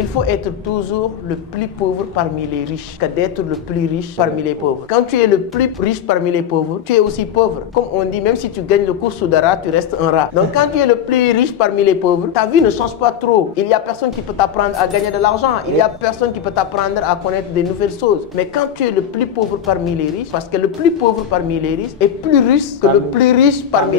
Il faut être toujours le plus pauvre parmi les riches que d'être le plus riche parmi les pauvres. Quand tu es le plus riche parmi les pauvres, tu es aussi pauvre. Comme on dit, même si tu gagnes le cours sous rat, tu restes un rat. Donc quand tu es le plus riche parmi les pauvres, ta vie ne change pas trop. Il n'y a personne qui peut t'apprendre à gagner de l'argent. Il n'y a personne qui peut t'apprendre à connaître de nouvelles choses. Mais quand tu es le plus pauvre parmi les riches, parce que le plus pauvre parmi les riches est plus riche que le plus riche parmi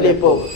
les pauvres.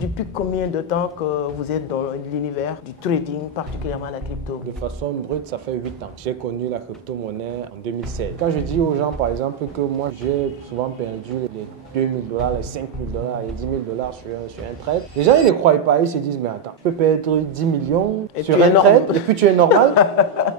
Depuis combien de temps que vous êtes dans l'univers du trading, particulièrement la crypto? De façon brute, ça fait 8 ans. J'ai connu la crypto-monnaie en 2016. Quand je dis aux gens, par exemple, que moi, j'ai souvent perdu les 2000 $, les 5000 $, les 10 000 $ sur un trade, les gens, ils ne croient pas. Ils se disent, mais attends, tu peux perdre 10 millions sur un trade et puis tu es normal.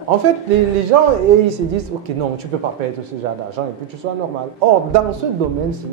En fait, les gens, ils se disent, ok, non, tu ne peux pas perdre ce genre d'argent et puis tu sois normal. Or, dans ce domaine-ci,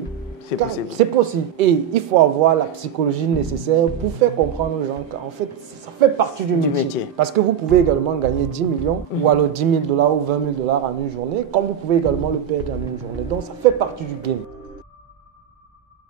c'est possible. C'est possible. Et il faut avoir la psychologie nécessaire pour faire comprendre aux gens qu'en fait, ça fait partie du métier. Parce que vous pouvez également gagner 10 millions ou alors 10 000 $ ou 20 000 $ en une journée, comme vous pouvez également le perdre en une journée. Donc, ça fait partie du game.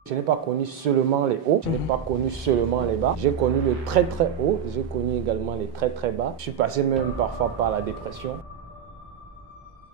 Je n'ai pas connu seulement les hauts, je n'ai pas connu seulement les bas. J'ai connu le très très haut, j'ai connu également les très très bas. Je suis passé même parfois par la dépression.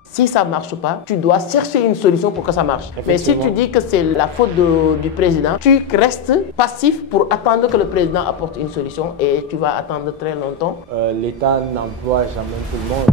Si ça ne marche pas, tu dois chercher une solution pour que ça marche. Mais si tu dis que c'est la faute du président, tu restes passif pour attendre que le président apporte une solution et tu vas attendre très longtemps. L'État n'emploie jamais tout le monde.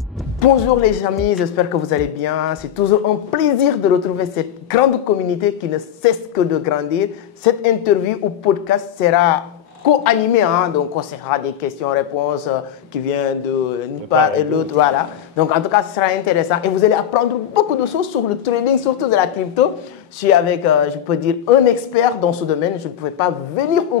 Bonjour les amis, j'espère que vous allez bien. C'est toujours un plaisir de retrouver cette grande communauté qui ne cesse que de grandir. Cette interview ou podcast sera co-animé, hein? Donc on sera des questions-réponses qui viennent d'une part et l'autre, voilà. Donc en tout cas, ce sera intéressant et vous allez apprendre beaucoup de choses sur le trading, surtout de la crypto. Je suis avec, je peux dire, un expert dans ce domaine. Je ne pouvais pas venir au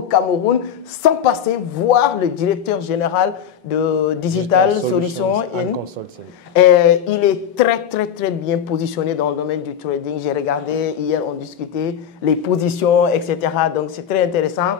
Cameroun sans passer voir le directeur général de Digital Solutions Consulting. Et il est très bien positionné dans le domaine du trading. J'ai regardé, hier on discutait les positions, etc. Donc c'est très intéressant.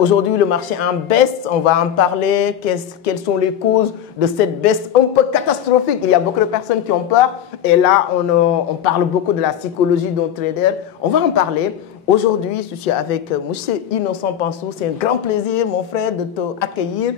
Aujourd'hui, le marché est en baisse. On va en parler. Quelles sont les causes de cette baisse un peu catastrophique? Il y a beaucoup de personnes qui ont peur. Et là, on parle beaucoup de la psychologie d'un trader. On va en parler. Aujourd'hui, je suis avec M. Innocent Pansou. C'est un grand plaisir, mon frère, de t'accueillir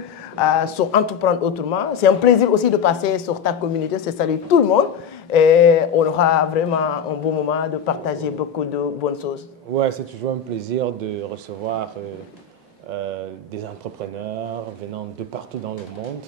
sur Entreprendre Autrement. C'est un plaisir aussi de passer sur ta communauté. C'est saluer tout le monde. Et on aura vraiment un bon moment de partager beaucoup de bonnes choses. Ouais, c'est toujours un plaisir de recevoir des entrepreneurs venant de partout dans le monde.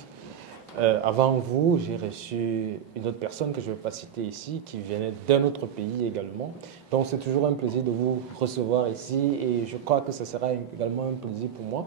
Avant vous, j'ai reçu une autre personne que je ne vais pas citer ici, qui venait d'un autre pays également. Donc, c'est toujours un plaisir de vous recevoir ici et je crois que ce sera également un plaisir pour moi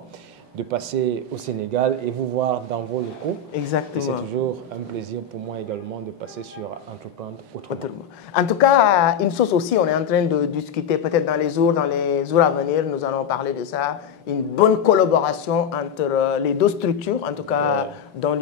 de passer au Sénégal et vous voir dans vos locaux. Exactement. C'est toujours un plaisir pour moi également de passer sur Entreprendre Autrement. En tout cas, une chose aussi, on est en train de discuter peut-être dans les jours à venir, nous allons parler de ça, une bonne collaboration entre les deux structures, en tout cas dans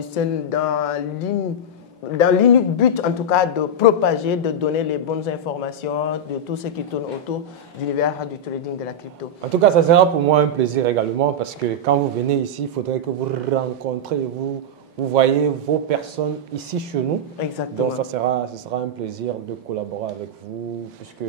l'unique but, en tout cas, de propager, de donner les bonnes informations de tout ce qui tourne autour de l'univers du trading de la crypto. En tout cas, ça sera pour moi un plaisir également parce que quand vous venez ici, il faudrait que vous rencontrez, vous voyez vos personnes ici chez nous. Exactement. Donc, ce sera un plaisir de collaborer avec vous puisque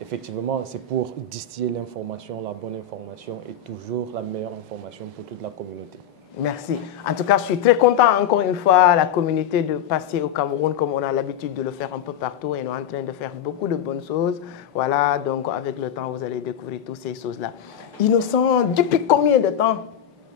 effectivement, c'est pour distiller l'information, la bonne information et toujours la meilleure information pour toute la communauté. Merci. En tout cas, je suis très content encore une fois la communauté de passer au Cameroun comme on a l'habitude de le faire un peu partout et nous sommes en train de faire beaucoup de bonnes choses. Voilà, donc avec le temps, vous allez découvrir toutes ces choses-là. Innocent, depuis combien de temps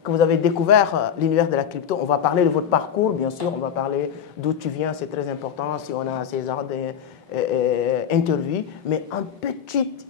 que vous avez découvert l'univers de la crypto? On va parler de votre parcours, bien sûr, on va parler d'où tu viens, c'est très important si on a ces genres d'interviews. Mais en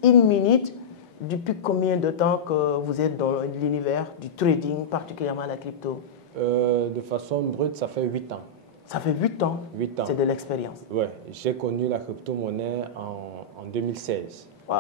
une minute, depuis combien de temps que vous êtes dans l'univers du trading, particulièrement la crypto? De façon brute, ça fait 8 ans. Ça fait 8 ans? 8 ans. C'est de l'expérience. Oui, j'ai connu la crypto-monnaie en 2016. Wow.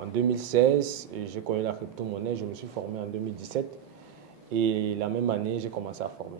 En 2016, j'ai connu la crypto-monnaie, je me suis formé en 2017 et la même année, j'ai commencé à former.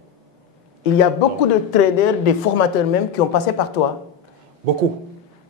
Il y a beaucoup de traders, des formateurs même qui ont passé par toi?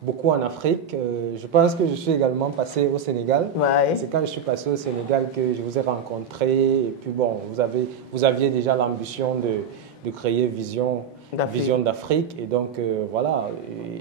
Beaucoup en Afrique. Je pense que je suis également passé au Sénégal. Ouais. C'est quand je suis passé au Sénégal que je vous ai rencontré. Et puis bon, vous aviez déjà l'ambition de créer Vision d'Afrique. Et donc, voilà,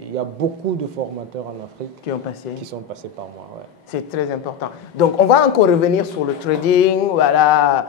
il y a beaucoup de formateurs en Afrique qui sont passés par moi. Ouais. C'est très important. Donc, on va encore revenir sur le trading, voilà,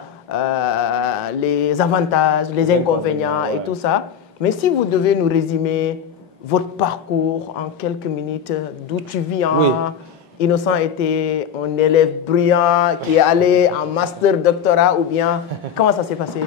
les avantages, les inconvénients et tout ça. Mais si vous devez nous résumer votre parcours en quelques minutes, d'où tu viens. Innocent était un élève brillant qui est allé en master, doctorat ou bien comment ça s'est passé?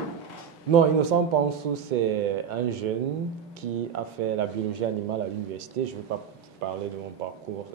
Non, Innocent Pansou, c'est un jeune qui a fait la biologie animale à l'université. Je ne vais pas parler de mon parcours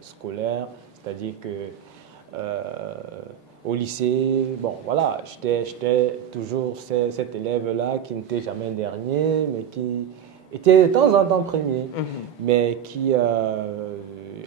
scolaire, c'est-à-dire que au lycée, bon voilà, j'étais toujours cet élève-là qui n'était jamais dernier, mais qui était de temps en temps premier, mais qui,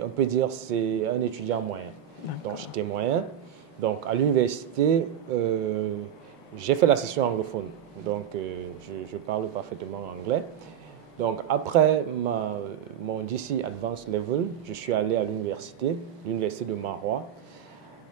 on peut dire, c'est un étudiant moyen. Donc j'étais moyen. Donc à l'université, j'ai fait la session anglophone, donc je parle parfaitement anglais. Donc après mon DC Advanced Level, je suis allé à l'université de Marois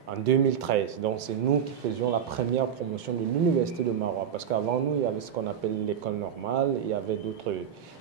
en 2013. Donc c'est nous qui faisions la première promotion de l'université de Marois, parce qu'avant nous, il y avait ce qu'on appelle l'école normale, il y avait d'autres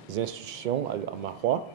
institutions à Marois.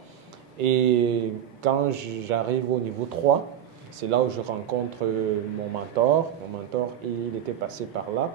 Et quand j'arrive au niveau 3, c'est là où je rencontre mon mentor. Mon mentor, il était passé par là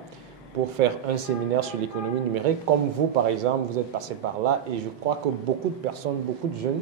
pour faire un séminaire sur l'économie numérique. Comme vous, par exemple, vous êtes passé par là. Et je crois que beaucoup de personnes, beaucoup de jeunes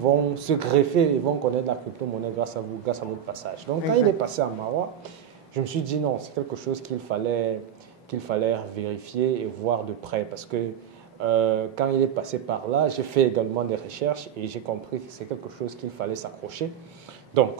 vont se greffer et vont connaître la crypto-monnaie grâce à vous, grâce à votre passage. Donc, quand il est passé à Marois, je me suis dit non, c'est quelque chose qu'il fallait vérifier et voir de près. Parce que quand il est passé par là, j'ai fait également des recherches et j'ai compris que c'est quelque chose qu'il fallait s'accrocher. Donc,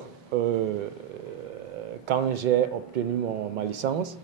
quand j'ai obtenu ma licence,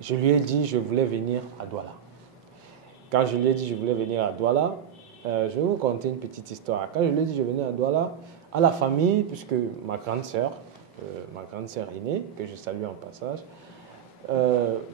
je lui ai dit que je voulais venir à Douala. Quand je lui ai dit que je voulais venir à Douala, je vais vous conter une petite histoire. Quand je lui ai dit que je venais à Douala, à la famille, puisque ma grande sœur aînée, que je salue en passage,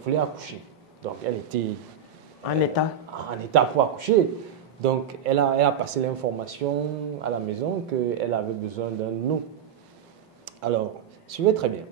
voulait accoucher. Donc, elle était en état pour accoucher. Donc, elle a passé l'information à la maison qu'elle avait besoin d'un nounou. Alors, suivez très bien.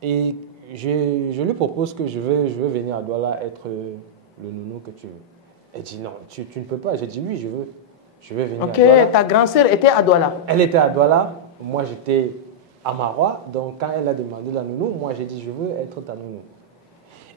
Et je lui propose que je veux venir à Douala être le nounou que tu veux. Elle dit non, tu ne peux pas. J'ai dit oui, je veux venir à Douala. Ok, ta grand-sœur était à Douala. Elle était à Douala, moi j'étais à Marois. Donc, quand elle a demandé la nounou, moi j'ai dit je veux être ta nounou.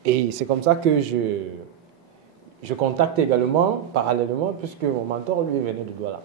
Et c'est comme ça que je contacte également, parallèlement, puisque mon mentor, lui, venait de Douala.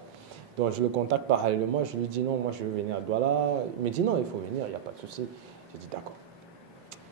Donc, je le contacte parallèlement, je lui dis non, moi, je veux venir à Douala. Il me dit non, il faut venir, il n'y a pas de souci. Je dis d'accord.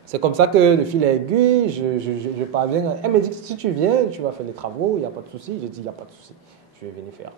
C'est comme ça que, de fil à aiguille, je parviens. Elle me dit que si tu viens, tu vas faire les travaux, il n'y a pas de souci. J'ai dit il n'y a pas de souci, je vais venir faire.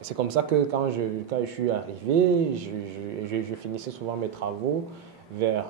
C'est comme ça que quand je suis arrivé, je finissais souvent mes travaux vers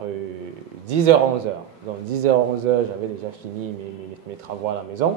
10h, 11h. Donc 10h, 11h, j'avais déjà fini mes travaux à la maison.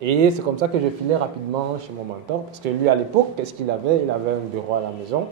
Et c'est comme ça que je filais rapidement chez mon mentor. Parce que lui, à l'époque, qu'est-ce qu'il avait? Il avait un bureau à la maison.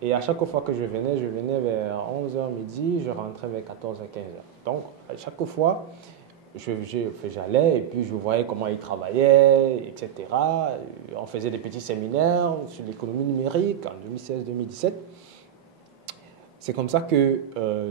Et à chaque fois que je venais vers 11h midi, je rentrais vers 14h, 15h. Donc, à chaque fois, j'allais et puis je voyais comment il travaillait, etc. On faisait des petits séminaires sur l'économie numérique en 2016-2017. C'est comme ça que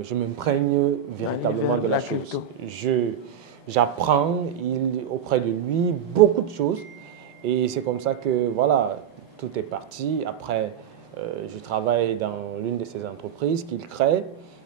je m'imprègne véritablement de la chose. J'apprends auprès de lui beaucoup de choses et c'est comme ça que voilà, tout est parti. Après, je travaille dans l'une de ces entreprises qu'il crée.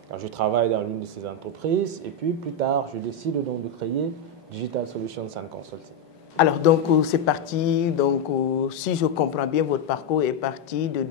Quand je travaille dans l'une de ces entreprises et puis plus tard, je décide donc de créer Digital Solutions and Consulting. Alors donc c'est parti, donc si je comprends bien, votre parcours est parti de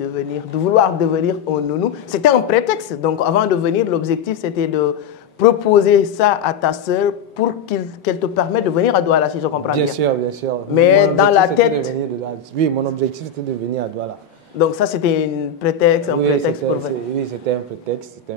vouloir devenir un nounou. C'était un prétexte, donc avant de venir, l'objectif c'était de proposer ça à ta sœur pour qu'elle te permette de venir à Douala, si je comprends bien. Bien sûr, bien sûr. Mais dans la tête... Oui, mon objectif c'était de venir à Douala. Donc ça c'était un prétexte pour venir. Oui, c'était un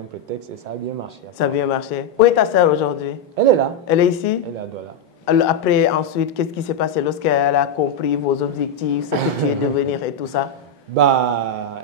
prétexte et ça a bien marché. Ça a bien marché. Où est ta sœur aujourd'hui? Elle est là. Elle est ici? Elle est à Douala. Alors, après, ensuite, qu'est-ce qui s'est passé lorsqu'elle a compris vos objectifs, ce que tu es devenir et tout ça?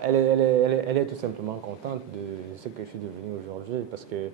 Elle est tout simplement contente de ce que je suis devenu aujourd'hui parce que,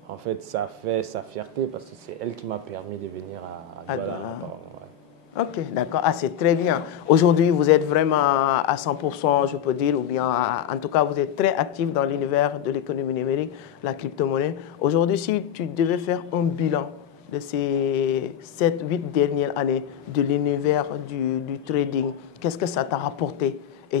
en fait, ça fait sa fierté parce que c'est elle qui m'a permis de venir à Douala. Ouais. Ok, d'accord. Ah, c'est très bien. Aujourd'hui, vous êtes vraiment à 100%, je peux dire, ou bien en tout cas, vous êtes très actif dans l'univers de l'économie numérique, la crypto-monnaie. Aujourd'hui, si tu devais faire un bilan de ces 7-8 dernières années de l'univers du trading? Qu'est-ce que ça t'a rapporté? Et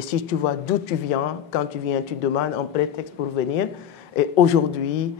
si tu vois d'où tu viens, quand tu viens, tu demandes un prétexte pour venir. Et aujourd'hui,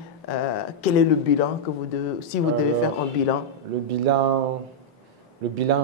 quel est le bilan que vous devez, si vous devez faire un bilan? Le bilan,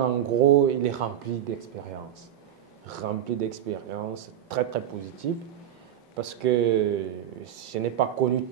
en gros, il est rempli d'expérience. Rempli d'expérience très, très positive. Parce que je n'ai pas connu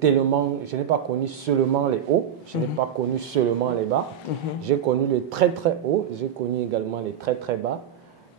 seulement les hauts, je n'ai pas connu seulement les bas. J'ai connu les très, très hauts, j'ai connu également les très, très bas.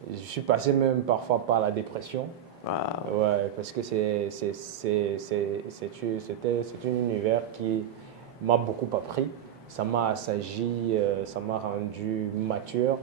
Je suis passé même parfois par la dépression. Wow. Ouais, parce que c'est un univers qui m'a beaucoup appris. Ça m'a assagi, ça m'a rendu mature.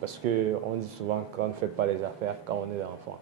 Parce qu'on dit souvent qu'on ne fait pas les affaires quand on est enfant.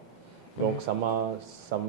Donc,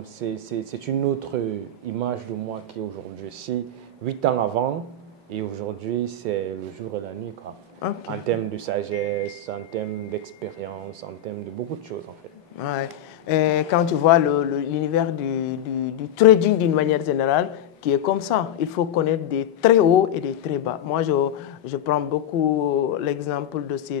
c'est une autre image de moi qui est aujourd'hui. Si 8 ans avant et aujourd'hui, c'est le jour et la nuit, quoi. Okay. En termes de sagesse, en termes d'expérience, en termes de beaucoup de choses, en fait. Ouais. Et quand tu vois l'univers du trading d'une manière générale, qui est comme ça, il faut connaître des très hauts et des très bas. Moi, je prends beaucoup l'exemple de ces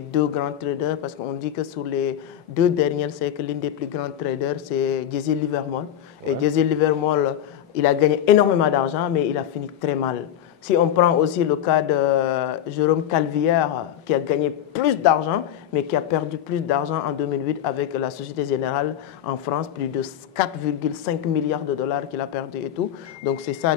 deux grands traders parce qu'on dit que sur les 2 derniers siècles, l'un des plus grands traders, c'est Jesse Livermore. Ouais. Et Jesse Livermore, il a gagné énormément d'argent, mais il a fini très mal. Si on prend aussi le cas de Jérôme Calvière, qui a gagné plus d'argent, mais qui a perdu plus d'argent en 2008 avec la Société Générale en France, plus de 4,5 milliards de dollars qu'il a perdu et tout. Donc c'est ça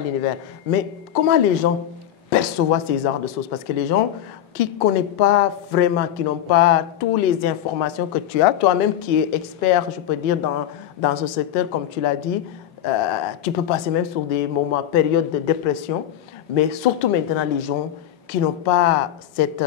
l'univers. Mais comment les gens perçoivent ces arts de choses? Parce que les gens qui ne connaissent pas vraiment, qui n'ont pas toutes les informations que tu as, toi-même qui es expert, je peux dire, dans ce secteur, comme tu l'as dit, tu peux passer même sur des moments, périodes de dépression. Mais surtout maintenant, les gens qui n'ont pas cette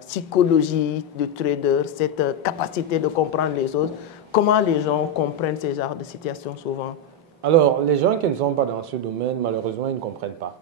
psychologie de trader, cette capacité de comprendre les choses, comment les gens comprennent ces genres de situations souvent? Alors, les gens qui ne sont pas dans ce domaine, malheureusement, ils ne comprennent pas.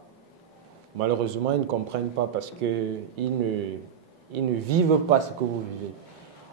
Malheureusement, ils ne comprennent pas parce qu'ils ne vivent pas ce que vous vivez.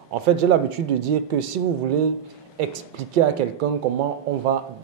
En fait, j'ai l'habitude de dire que si vous voulez expliquer à quelqu'un comment on va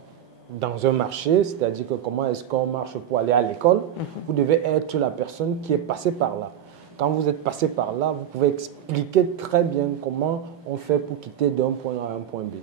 dans un marché, c'est-à-dire que comment est-ce qu'on marche pour aller à l'école, vous devez être la personne qui est passée par là. Quand vous êtes passé par là, vous pouvez expliquer très bien comment on fait pour quitter d'un point A à un point B.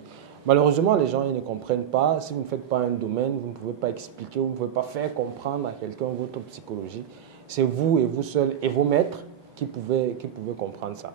Malheureusement, les gens ils ne comprennent pas. Si vous ne faites pas un domaine, vous ne pouvez pas expliquer, vous ne pouvez pas faire comprendre à quelqu'un votre psychologie. C'est vous et vous seul et vos maîtres qui pouvez comprendre ça.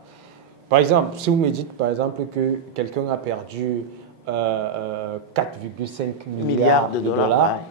Par exemple, si vous me dites par exemple que quelqu'un a perdu 4,5 milliards de dollars. Ouais.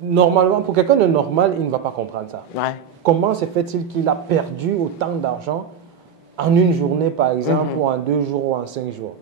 Normalement, pour quelqu'un de normal, il ne va pas comprendre ça. Ouais. Comment se fait-il qu'il a perdu autant d'argent en une journée, par exemple, ou en 2 jours, ou en 5 jours?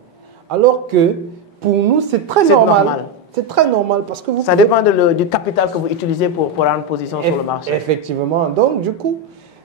Alors que pour nous, c'est très normal. C'est très normal parce que vous... Ça dépend du capital que vous utilisez pour prendre position sur le marché. Effectivement. Donc, du coup,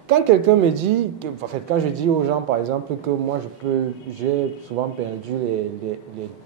quand quelqu'un me dit, en fait, quand je dis aux gens, par exemple, que moi, j'ai souvent perdu les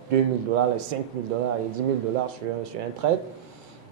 2 000 dollars, les 5 000 dollars et 10 000 dollars sur un trade,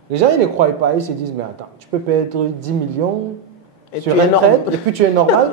les gens, ils ne croient pas. Ils se disent, mais attends, tu peux perdre 10 millions sur un trade et puis tu es normal.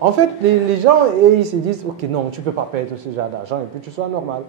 En fait, les gens, ils se disent, ok, non, tu ne peux pas perdre ce genre d'argent et puis tu sois normal.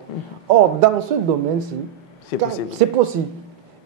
Or, dans ce domaine-ci, c'est possible. C'est possible.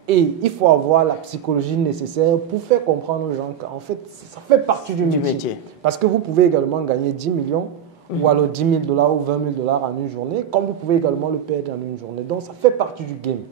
Et il faut avoir la psychologie nécessaire pour faire comprendre aux gens qu'en fait, ça fait partie du métier. Parce que vous pouvez également gagner 10 millions ou alors 10 000 dollars ou 20 000 dollars en une journée, comme vous pouvez également le perdre en une journée. Donc, ça fait partie du game,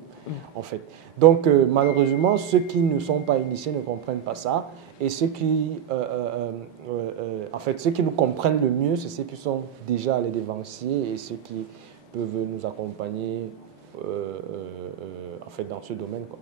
en fait. Donc, malheureusement, ceux qui ne sont pas initiés ne comprennent pas ça. Et ceux qui, ceux qui nous comprennent le mieux, c'est ceux qui sont déjà les devanciers et ceux qui peuvent nous accompagner dans ce domaine, quoi.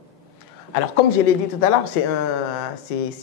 Alors, comme je l'ai dit tout à l'heure, c'est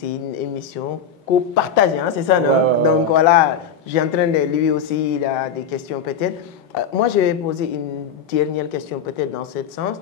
une émission co-partagée, hein, c'est ça, non? Donc voilà, j'ai en train de lui aussi, il a des questions peut-être. Moi, je vais poser une dernière question peut-être dans ce sens.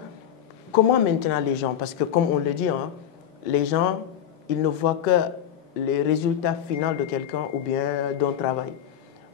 Comment maintenant les gens, parce que comme on le dit, hein, les gens, ils ne voient que les résultats finaux de quelqu'un ou bien d'un travail.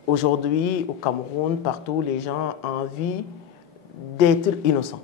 Aujourd'hui, au Cameroun, partout, les gens ont envie d'être innocents.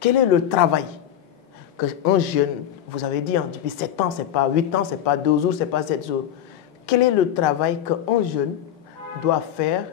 Quel est le travail qu'un jeune, vous avez dit, hein, depuis 7 ans, ce n'est pas 8 ans, ce n'est pas 2 jours, ce n'est pas 7 jours. Quel est le travail qu'un jeune doit faire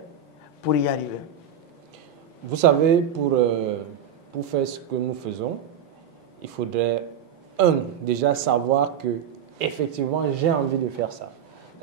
pour y arriver? Vous savez, pour faire ce que nous faisons, il faudrait, déjà savoir que effectivement j'ai envie de faire ça.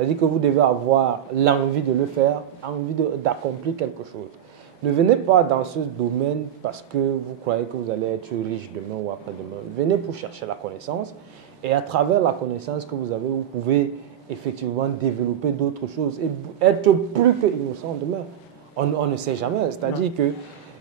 C'est-à-dire que vous devez avoir l'envie de le faire, envie d'accomplir quelque chose. Ne venez pas dans ce domaine parce que vous croyez que vous allez être riche demain ou après-demain. Venez pour chercher la connaissance et à travers la connaissance que vous avez, vous pouvez effectivement développer d'autres choses et être plus que innocent demain. On ne sait jamais. C'est-à-dire que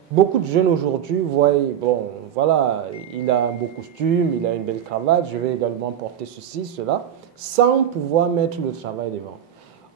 beaucoup de jeunes aujourd'hui voient, bon, voilà, il a un beau costume, il a une belle cravate, je vais également porter ceci, cela, sans pouvoir mettre le travail devant.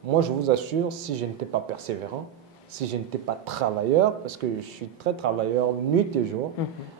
Moi, je vous assure, si je n'étais pas persévérant, si je n'étais pas travailleur, parce que je suis très travailleur nuit et jour,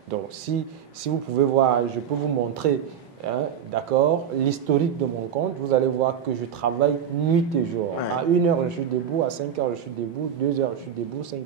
donc si vous pouvez voir, je peux vous montrer, hein, d'accord, l'historique de mon compte, vous allez voir que je travaille nuit et jour. Ouais. À 1h, je suis debout, à 5h, je suis debout, 2h, je suis debout, 5h.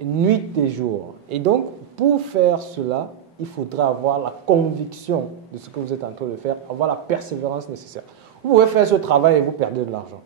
Nuit et jour. Et donc, pour faire cela, il faudra avoir la conviction de ce que vous êtes en train de faire, avoir la persévérance nécessaire. Vous pouvez faire ce travail et vous perdez de l'argent.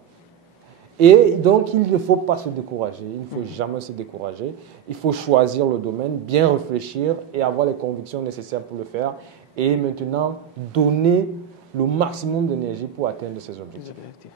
Et donc, il ne faut pas se décourager, il ne faut jamais se décourager. Il faut choisir le domaine, bien réfléchir et avoir les convictions nécessaires pour le faire. Et maintenant, donner le maximum d'énergie pour atteindre ces objectifs.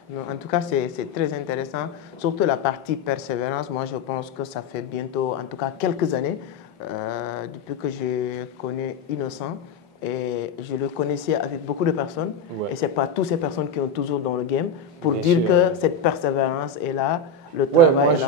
Non, en tout cas, c'est très intéressant. Surtout la partie persévérance. Moi, je pense que ça fait bientôt, en tout cas quelques années, depuis que je connais Innocent. Et je le connaissais avec beaucoup de personnes. Ouais. Et ce n'est pas toutes ces personnes qui ont toujours dans le game. Pour bien dire sûr, que cette persévérance est là, le travail est là.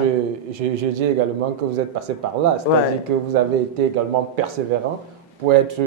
Je dis également que vous êtes passé par là. C'est-à-dire que vous avez été également persévérant pour être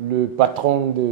le patron de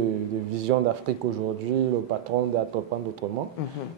Vision d'Afrique aujourd'hui, le patron d'Entreprendre Autrement.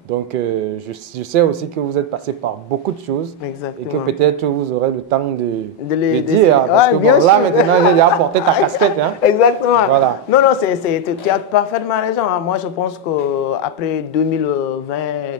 Donc, je sais aussi que vous êtes passé par beaucoup de choses. Exactement. Et que peut-être vous aurez le temps de les dire. Parce que bon, là, maintenant, j'ai déjà porté ta casquette. Hein. Exactement. Voilà. Non, tu as parfaitement raison. Hein. Moi, je pense qu'après 2020,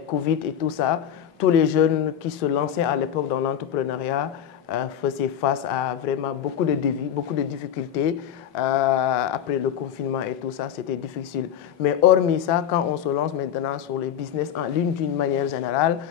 Covid et tout ça, tous les jeunes qui se lançaient à l'époque dans l'entrepreneuriat faisaient face à vraiment beaucoup de défis, beaucoup de difficultés. Après le confinement et tout ça, c'était difficile. Mais hormis ça, quand on se lance maintenant sur les business en ligne d'une manière générale,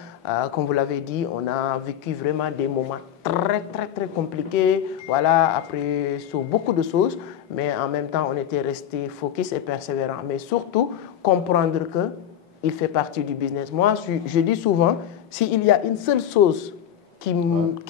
comme vous l'avez dit, on a vécu vraiment des moments très compliqués. Voilà, après sur beaucoup de choses, mais en même temps, on était resté focus et persévérant. Mais surtout, comprendre qu'il fait partie du business. Moi, je dis souvent, s'il y a une seule chose qui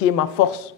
est ma force,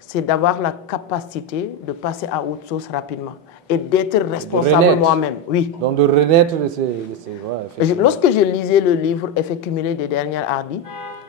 c'est d'avoir la capacité de passer à autre chose rapidement et d'être responsable moi-même. Oui. Donc de renaître de ces lorsque je lisais le livre Effets cumulés des dernières hardis,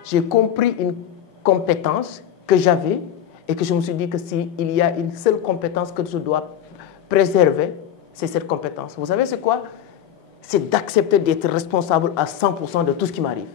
j'ai compris une compétence que j'avais et que je me suis dit que s'il y a une seule compétence que je dois préserver, c'est cette compétence. Vous savez c'est quoi? C'est d'accepter d'être responsable à 100% de tout ce qui m'arrive.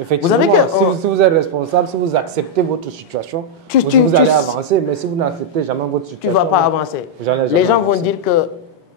Effectivement, vous savez que, si vous êtes responsable, si vous acceptez votre situation, vous allez avancer. Mais si vous n'acceptez jamais votre situation, tu ne vas pas avancer. Les gens vont dire que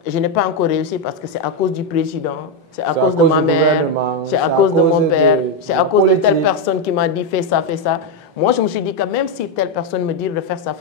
je n'ai pas encore réussi parce que c'est à cause du président, c'est à cause de ma mère, c'est à cause de mon père, c'est à cause de telle personne qui m'a dit fais ça, fais ça. Moi, je me suis dit que même si telle personne me dit de faire ça,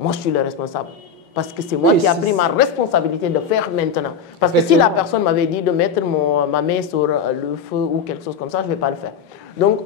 moi, je suis le responsable. Parce que c'est moi qui ai pris ma responsabilité de faire maintenant. Parce que si la personne m'avait dit de mettre ma main sur le feu ou quelque chose comme ça, je ne vais pas le faire. Donc,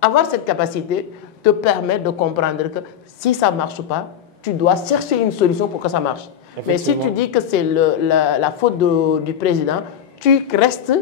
avoir cette capacité te permet de comprendre que si ça ne marche pas, tu dois chercher une solution pour que ça marche. Mais si tu dis que c'est la faute du président, tu restes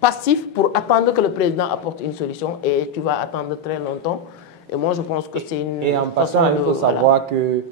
passif pour attendre que le président apporte une solution et tu vas attendre très longtemps. Et moi, je pense que c'est une... Et en passant, il faut savoir que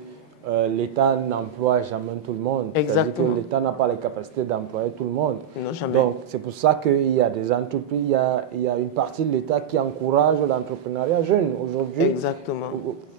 l'État n'emploie jamais tout le monde. Exactement. Que l'État n'a pas les capacités d'employer tout le monde. Non, jamais. Donc, c'est pour ça qu'il y a des entreprises, il y a une partie de l'État qui encourage l'entrepreneuriat jeune. Aujourd'hui, exactement.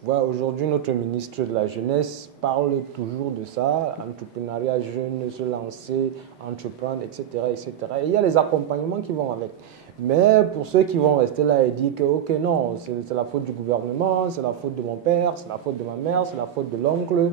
Aujourd'hui, notre ministre de la Jeunesse parle toujours de ça, entrepreneuriat jeune, se lancer, entreprendre, etc., etc. Et il y a les accompagnements qui vont avec. Mais pour ceux qui vont rester là et dire que, ok, non, c'est la faute du gouvernement, c'est la faute de mon père, c'est la faute de ma mère, c'est la faute de l'oncle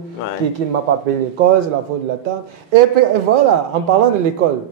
qui ne m'a pas payé l'école, c'est la faute de la tante. Et puis voilà, en parlant de l'école,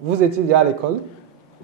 vous étiez déjà à l'école?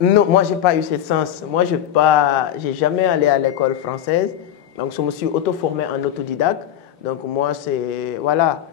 Non, moi, je n'ai pas eu cette chance. Moi, je n'ai jamais allé à l'école française. Donc, je me suis auto-formé en autodidacte. Donc, moi, c'est... Voilà.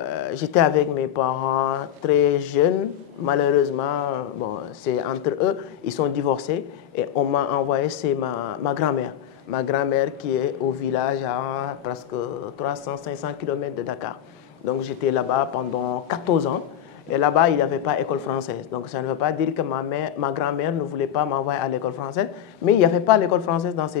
J'étais avec mes parents très jeunes. Malheureusement, bon, c'est entre eux, ils sont divorcés et on m'a envoyé, c'est ma grand-mère. Ma grand-mère qui est au village à presque 300-500 km de Dakar. Donc j'étais là-bas pendant 14 ans Et là-bas, il n'y avait pas école française. Donc, ça ne veut pas dire que ma grand-mère ne voulait pas m'envoyer à l'école française, mais il n'y avait pas l'école française dans ce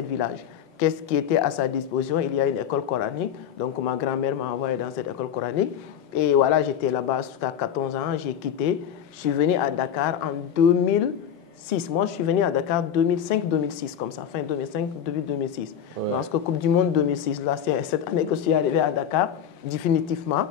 village. Qu'est-ce qui était à sa disposition? Il y a une école coranique. Donc, ma grand-mère m'a envoyé dans cette école coranique. Et voilà, j'étais là-bas jusqu'à 14 ans. J'ai quitté. Je suis venu à Dakar en 2006. Moi, je suis venu à Dakar 2005-2006, comme ça, fin 2005, début 2006. Ouais. Parce que Coupe du Monde 2006, là, c'est cette année que je suis arrivé à Dakar, définitivement.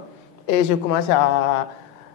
Et j'ai commencé à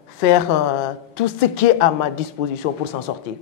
faire tout ce qui est à ma disposition pour s'en sortir.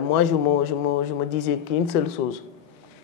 Moi, je me disais qu'une seule chose.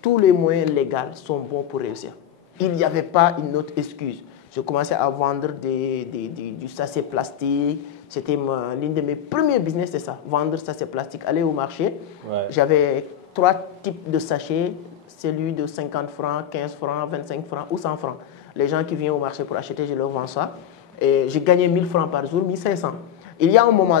Tous les moyens légaux sont bons pour réussir. Il n'y avait pas une autre excuse. Je commençais à vendre du sachet plastique. C'était l'une de mes premiers business, c'est ça. Vendre sachet plastique, aller au marché. Ouais. J'avais 3 types de sachets. Celui de 50 francs, 15 francs, 25 francs ou 100 francs. Les gens qui viennent au marché pour acheter, je leur vends ça. Et j'ai gagné 1000 francs par jour, 1500. Il y a un moment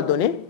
donné,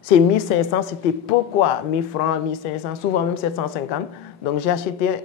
ces 1500, c'était pourquoi 1000 francs, 1500, souvent même 750. Donc j'ai rajouté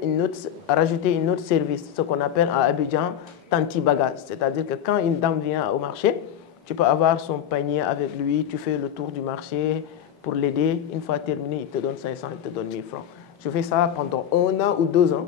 une autre service, ce qu'on appelle à Abidjan tanti bagage. C'est-à-dire que quand une dame vient au marché, tu peux avoir son panier avec lui, tu fais le tour du marché pour l'aider. Une fois terminé, il te donne 500, il te donne 1000 francs. Je fais ça pendant 1 an ou 2 ans.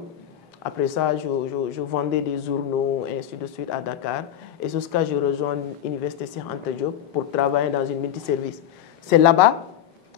Après ça, je vendais des journaux et ainsi de suite à Dakar. Et jusqu'à ce que je rejoigne l'université Cheikh Anta Diop pour travailler dans une multiservice. C'est là-bas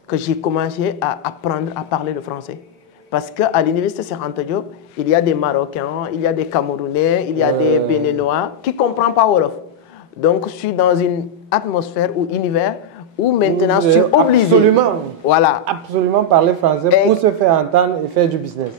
que j'ai commencé à apprendre à parler le français. Parce qu'à l'université Cheikh Anta Diop, il y a des Marocains, il y a des Camerounais, il y a des Béninois qui ne comprennent pas Wolof. Donc, je suis dans une atmosphère ou univers où maintenant je suis obligé. Absolument. Voilà. Absolument parler français pour se faire entendre et faire du business.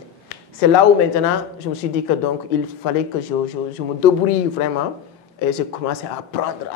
C'est là où maintenant, je me suis dit que donc, il fallait que je me débrouille vraiment. Et j'ai commencé à apprendre.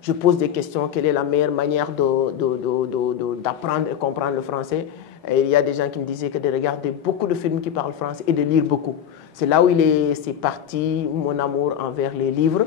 Je pose des questions. Quelle est la meilleure manière d'apprendre et comprendre le français? Et il y a des gens qui me disaient que de regarder beaucoup de films qui parlent français et de lire beaucoup. C'est là où c'est parti mon amour envers les livres.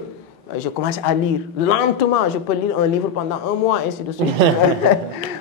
Je commence à lire lentement. Je peux lire un livre pendant 1 mois, ainsi de suite.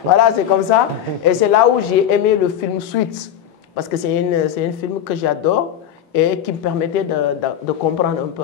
Voilà, c'est comme ça. Et c'est là où j'ai aimé le film Suits. Parce que c'est un film que j'adore et qui me permettait de comprendre un peu.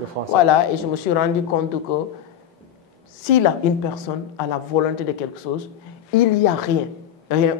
Le français. Voilà, et je me suis rendu compte que si là, une personne a la volonté de quelque chose, il n'y a rien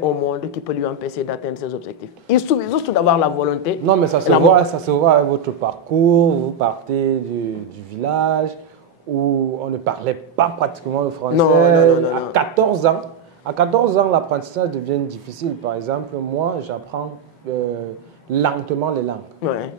au monde qui peut lui empêcher d'atteindre ses objectifs. Il suffit juste d'avoir la volonté. Non, mais ça se voit avec votre parcours. Vous partez du village où on ne parlait pas pratiquement le français. Non. À 14 ans. À 14 ans, l'apprentissage devient difficile. Par exemple, moi, j'apprends lentement les langues. Ouais.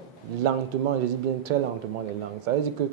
Lentement, je dis bien très lentement les langues. Ça veut dire que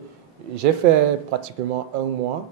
j'ai fait pratiquement 1 mois.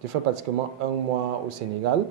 J'ai fait pratiquement 1 mois au Sénégal.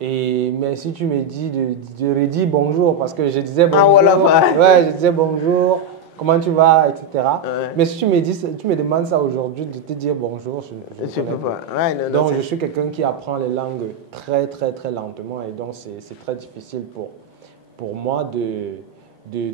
Mais si tu me dis de redire bonjour, parce que je disais bonjour. Ah, voilà. Ouais, je disais bonjour, comment tu vas, etc. Ouais. Mais si tu me demandes ça aujourd'hui, de te dire bonjour, je ne peux pas. Ouais, donc, je suis quelqu'un qui apprend les langues très, très, très lentement. Et donc, c'est très difficile pour moi de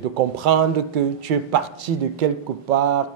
comprendre que tu es parti de quelque part,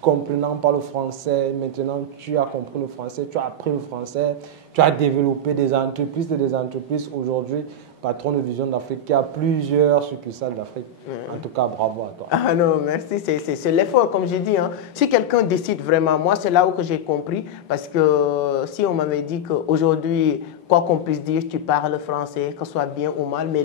comprenant pas le français. Maintenant, tu as compris le français, tu as appris le français, tu as développé des entreprises aujourd'hui. Patron de Vision d'Afrique, qui a plusieurs succursales d'Afrique. En tout cas, bravo à toi. Ah non, merci. C'est l'effort, comme j'ai dit. Hein. Si quelqu'un décide vraiment, moi, c'est là où j'ai compris. Parce que si on m'avait dit qu'aujourd'hui, quoi qu'on puisse dire, tu parles français, que ce soit bien ou mal, mais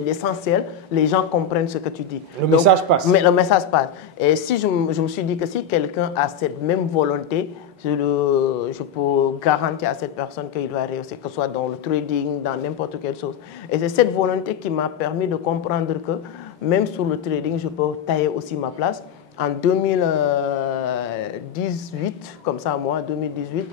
l'essentiel, les gens comprennent ce que tu dis. Le message passe. Mais le message passe. Et si je me suis dit que si quelqu'un a cette même volonté, je peux garantir à cette personne qu'il va réussir, que ce soit dans le trading, dans n'importe quelle chose. Et c'est cette volonté qui m'a permis de comprendre que même sur le trading, je peux tailler aussi ma place. En 2018, comme ça, moi, 2018,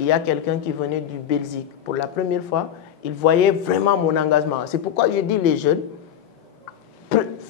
il y a quelqu'un qui venait du Belgique. Pour la première fois, il voyait vraiment mon engagement. C'est pourquoi je dis les jeunes,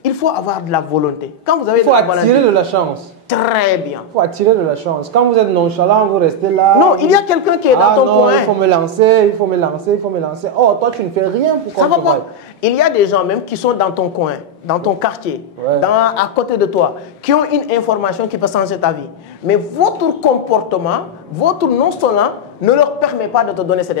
il faut avoir de la volonté. Quand vous avez il faut attirer de la chance. Très bien. Il faut attirer de la chance. Quand vous êtes nonchalant, vous restez là. Non, il y a quelqu'un qui est dans ton coin. Il faut me lancer, il faut me lancer, il faut me lancer. Oh, toi, tu ne fais rien pour qu'on te voie. Il y a des gens même qui sont dans ton coin, dans ton quartier, à côté de toi, qui ont une information qui peut changer ta vie. Mais votre comportement, votre non-seulement ne leur permet pas de te donner cette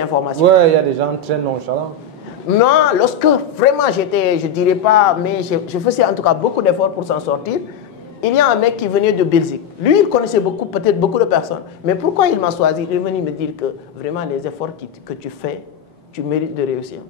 information. Oui, il y a des gens très nonchalants. Non, lorsque vraiment j'étais, je dirais pas, mais je faisais en tout cas beaucoup d'efforts pour s'en sortir. il y a un mec qui venait de Belgique. Lui, il connaissait peut-être beaucoup de personnes. Mais pourquoi il m'a choisi? Il est venu me dire que vraiment les efforts que tu fais, tu mérites de réussir.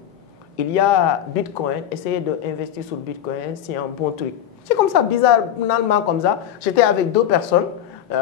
Il y a Bitcoin, essayer d'investir sur Bitcoin, c'est un bon truc. C'est comme ça, bizarrement comme ça. J'étais avec 2 personnes.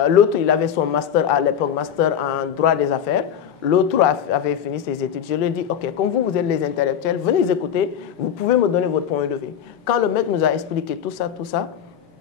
L'autre, il avait son master à l'époque, master en droit des affaires. L'autre avait fini ses études. Je lui ai dit, ok, comme vous êtes les intellectuels, venez écouter, vous pouvez me donner votre point de vue. Quand le mec nous a expliqué tout ça,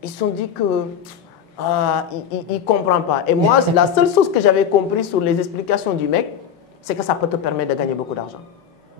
ils se sont dit que il ne comprend pas. Et moi, la seule chose que j'avais compris sur les explications du mec, c'est que ça peut te permettre de gagner beaucoup d'argent.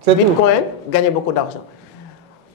Bitcoin, gagner beaucoup d'argent.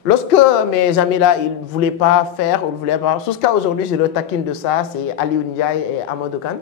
Lorsque mes amis là, ils ne voulaient pas faire, ou ne voulaient pas, jusqu'à aujourd'hui, je le taquine de ça, c'est Ali Ndiaye et Amadou Khan.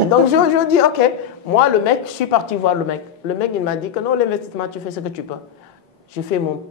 Donc je dis, ok, moi le mec, je suis parti voir le mec. Le mec, il m'a dit que non, l'investissement, tu fais ce que tu peux. J'ai fait mon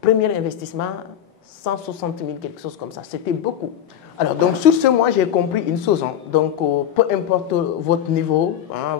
premier investissement, 160 000, quelque chose comme ça. C'était beaucoup. Alors, donc sur ce, moi, j'ai compris une chose. Hein. Donc, peu importe votre niveau, hein,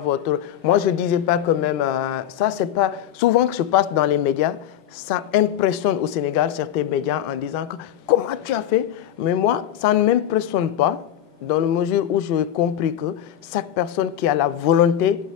moi, je ne disais pas que même, ça, c'est pas, souvent que je passe dans les médias, ça impressionne au Sénégal certains médias en disant que comment tu as fait? Mais moi, ça ne m'impressionne pas dans la mesure où j'ai compris que chaque personne qui a la volonté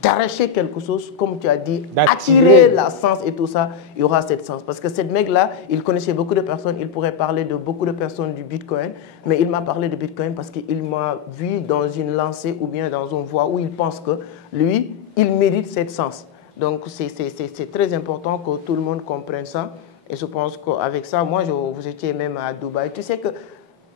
d'arracher quelque chose, comme tu as dit, attirer la sens et tout ça, il y aura cette sens. Parce que ce mec-là, il connaissait beaucoup de personnes, il pourrait parler de beaucoup de personnes du Bitcoin, mais il m'a parlé de Bitcoin parce qu'il m'a vu dans une lancée ou bien dans une voie où il pense que lui, il mérite cette sens. Donc, c'est très important que tout le monde comprenne ça. Et je pense qu'avec ça, moi, vous étiez même à Dubaï. Tu sais que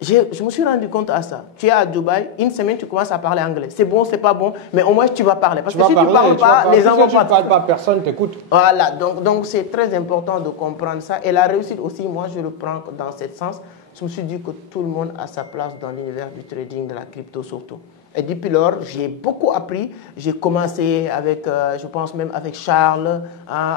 je me suis rendu compte à ça. Tu es à Dubaï, une semaine, tu commences à parler anglais. C'est bon, c'est pas bon, mais au moins tu vas parler. Parce que si tu ne parles pas, les gens vont pas... Si tu ne parles pas, personne t'écoute. Voilà, donc c'est très important de comprendre ça. Et la réussite aussi, moi, je le prends dans ce sens. Je me suis dit que tout le monde a sa place dans l'univers du trading, de la crypto surtout. Et depuis lors, j'ai beaucoup appris. J'ai commencé avec, je pense même avec Charles, hein,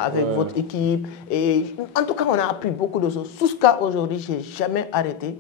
avec votre équipe. Et en tout cas, on a appris beaucoup de choses. Jusqu'à aujourd'hui, je n'ai jamais arrêté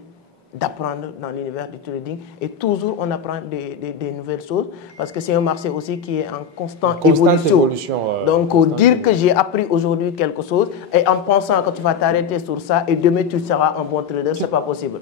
d'apprendre dans l'univers du trading. Et toujours, on apprend des nouvelles choses. Parce que c'est un marché aussi qui est en constante évolution. Donc, dire que j'ai appris aujourd'hui quelque chose et en pensant que tu vas t'arrêter sur ça et demain, tu seras un bon trader, ce n'est pas possible.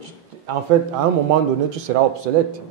En fait, à un moment donné, tu seras obsolète.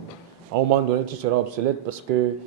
À un moment donné, tu seras obsolète parce que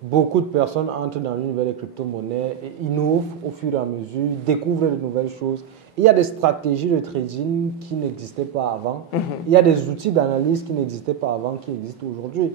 beaucoup de personnes entrent dans l'univers des crypto-monnaies et innovent au fur et à mesure, découvrent de nouvelles choses. Il y a des stratégies de trading qui n'existaient pas avant. Il y a des outils d'analyse qui n'existaient pas avant, qui existent aujourd'hui.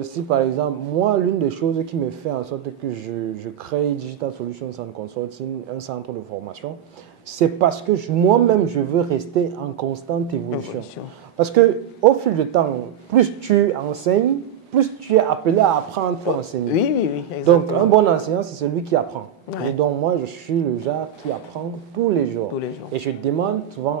Si par exemple, moi, l'une des choses qui me fait en sorte que je crée Digital Solutions and Consulting, un centre de formation, c'est parce que moi-même, je veux rester en constante évolution. Parce qu'au fil du temps, plus tu enseignes, plus tu es appelé à apprendre pour enseigner. Oui, exactement. Donc, un bon enseignant, c'est celui qui apprend. Ouais. Et donc, moi, je suis le genre qui apprend tous les jours. Et je demande souvent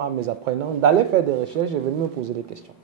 à mes apprenants d'aller faire des recherches et de venir me poser des questions.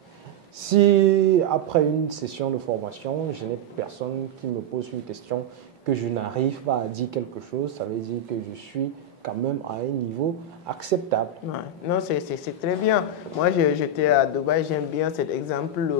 Si, après une session de formation, je n'ai personne qui me pose une question, que je n'arrive pas à dire quelque chose, ça veut dire que je suis quand même à un niveau acceptable. Ouais. Non, c'est très bien. Moi, j'étais à Dubaï, j'aime bien cet exemple.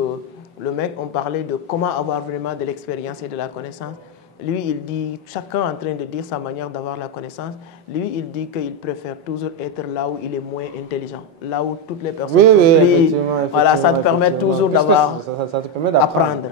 Le mec, on parlait de comment avoir vraiment de l'expérience et de la connaissance. Lui, il dit, chacun en train de dire sa manière d'avoir la connaissance. Lui, il dit qu'il préfère toujours être là où il est moins intelligent. Là où toutes les personnes effectivement, voilà, ça te permet toujours d'avoir, ça te permet d'apprendre.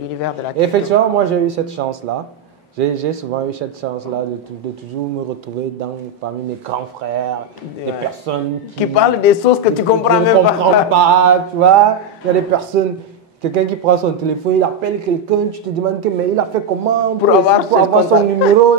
L'univers de la crypto. Effectivement, moi, j'ai eu cette chance-là. J'ai souvent eu cette chance-là de toujours me retrouver parmi mes grands frères, des personnes qui parlent des choses que tu comprends même pas. Tu vois, il y a des personnes, quelqu'un qui prend son téléphone, il appelle quelqu'un, tu te demandes mais il a fait comment pour avoir son numéro.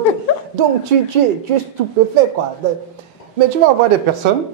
Donc tu es stupéfait, quoi. Mais tu vas avoir des personnes,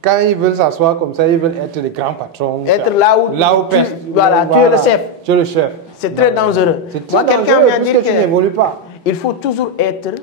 quand ils veulent s'asseoir comme ça, ils veulent être des grands patrons. Être là où tu es le chef. Tu es le chef. C'est très dangereux. Moi, quelqu'un m'a dit que tu n'évolues pas. Il faut toujours être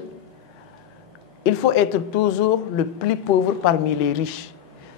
toujours le plus pauvre parmi les riches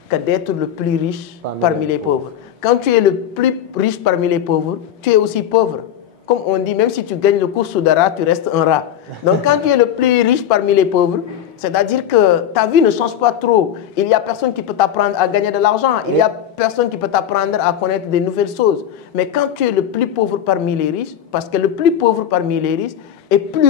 que d'être le plus riche parmi les pauvres. Quand tu es le plus riche parmi les pauvres, tu es aussi pauvre. Comme on dit, même si tu gagnes le cours de rat, tu restes un rat. Donc quand tu es le plus riche parmi les pauvres, c'est-à-dire que ta vie ne change pas trop. Il n'y a personne qui peut t'apprendre à gagner de l'argent. Il n'y a personne qui peut t'apprendre à connaître de nouvelles choses. Mais quand tu es le plus pauvre parmi les riches, parce que le plus pauvre parmi les riches est plus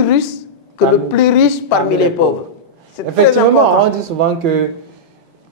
riche que le plus riche parmi les pauvres. Effectivement, on dit souvent que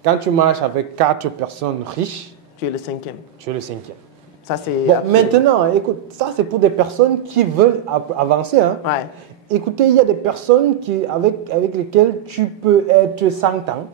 quand tu marches avec 4 personnes riches, tu es le cinquième. Tu es le cinquième. Ça, c'est bon, maintenant, écoute, ça c'est pour des personnes qui veulent avancer. Hein. Ouais. Écoutez, il y a des personnes avec lesquelles tu peux être 100 ans.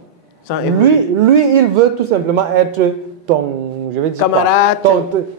Lui, il veut tout simplement être ton, je vais dire camarade.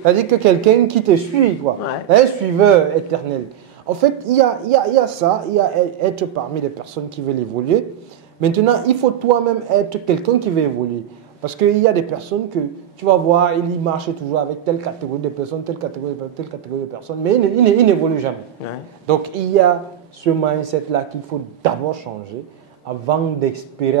C'est-à-dire que quelqu'un qui te suit, quoi. Ouais. Un suiveur éternel. En fait, il y a ça, il y a être parmi les personnes qui veulent évoluer. Maintenant, il faut toi-même être quelqu'un qui veut évoluer. Parce qu'il y a des personnes que tu vas voir, ils marchent toujours avec telle catégorie de personnes, telle catégorie de personnes, mais ils n'évoluent jamais. Ouais. Donc, il y a ce mindset-là qu'il faut d'abord changer avant d'espérer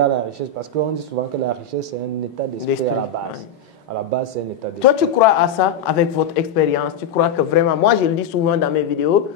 à la richesse. Parce qu'on dit souvent que la richesse, c'est un état d'esprit à la base. Ouais. À la base, c'est un état d'esprit. Toi, tu crois à ça avec votre expérience? Tu crois que vraiment, moi, je le dis souvent dans mes vidéos,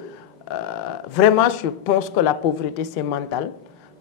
vraiment, je pense que la pauvreté, c'est mental.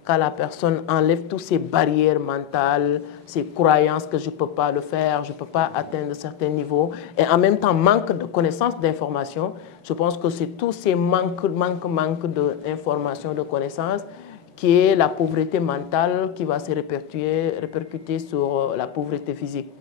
Quand la personne enlève toutes ces barrières mentales, ces croyances que je ne peux pas le faire, je ne peux pas atteindre certains niveaux, et en même temps manque de connaissances, d'informations, je pense que c'est tous ces manques d'informations, de connaissances, qui est la pauvreté mentale qui va se répercuter sur la pauvreté physique.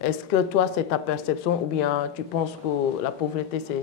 Est-ce que toi, c'est ta perception ou bien tu penses que la pauvreté, c'est...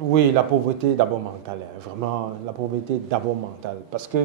Oui, la pauvreté est d'abord mentale. Vraiment, la pauvreté est d'abord mentale. Parce que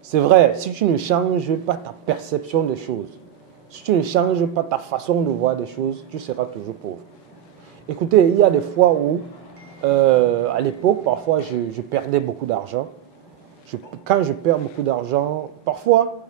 c'est vrai, si tu ne changes pas ta perception des choses, si tu ne changes pas ta façon de voir des choses, tu seras toujours pauvre. Écoutez, il y a des fois où, à l'époque, parfois, je perdais beaucoup d'argent. Quand je perds beaucoup d'argent, parfois,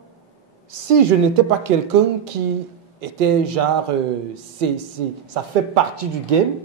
si je n'étais pas quelqu'un qui était genre, ça fait partie du game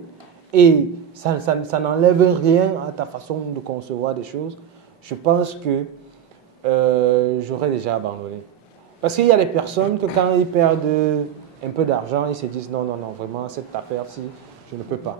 et ça n'enlève rien à ta façon de concevoir des choses, je pense que j'aurais déjà abandonné. Parce qu'il y a des personnes que quand ils perdent un peu d'argent, ils se disent non, vraiment, cette affaire-ci, je ne peux pas.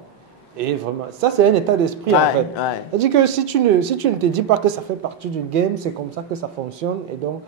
Et vraiment, ça c'est un état d'esprit en fait. C'est-à-dire que si tu ne te dis pas que ça fait partie du game, c'est comme ça que ça fonctionne. Et donc,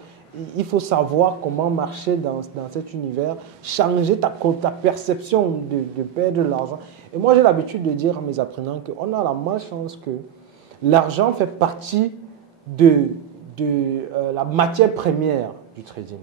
il faut savoir comment marcher dans cet univers, changer ta perception de perdre de l'argent. Et moi, j'ai l'habitude de dire à mes apprenants qu'on a la malchance que l'argent fait partie de la matière première du trading.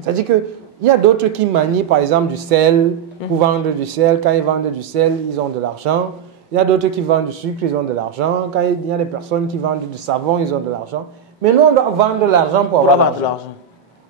C'est-à-dire qu'il y a d'autres qui manient par exemple du sel pour vendre du sel. Quand ils vendent du sel, ils ont de l'argent. Il y a d'autres qui vendent du sucre, ils ont de l'argent. Quand il y a des personnes qui vendent du savon, ils ont de l'argent. Mais nous, on doit vendre de l'argent pour avoir de l'argent.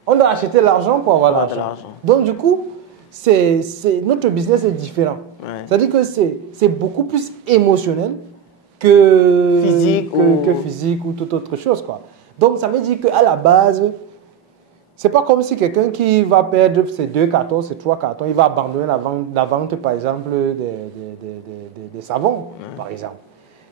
On doit acheter l'argent pour avoir de l'argent. Donc du coup, notre business est différent. Ouais. C'est-à-dire que c'est beaucoup plus émotionnel que physique ou toute autre chose, quoi. Donc, ça veut dire qu'à la base, c'est pas comme si quelqu'un qui va perdre ses 2 cartons, ses 3 cartons, il va abandonner la vente par exemple, des savons, par exemple.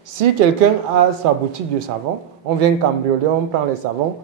Si quelqu'un a sa boutique de savon, on vient cambrioler, on prend les savons,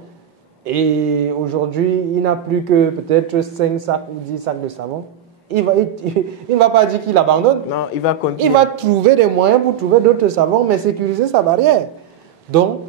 et aujourd'hui, il n'a plus que peut-être 5 sacs ou 10 sacs de savon, il ne va pas dire qu'il abandonne. Non, il va continuer. Il va trouver des moyens pour trouver d'autres savons, mais sécuriser sa barrière. Donc,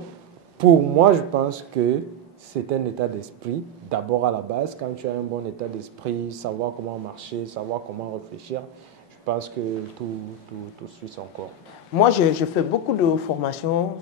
pour moi, je pense que c'est un état d'esprit. D'abord à la base, quand tu as un bon état d'esprit, savoir comment marcher, savoir comment réfléchir, je pense que tout suit son cours. Moi, je fais beaucoup de formations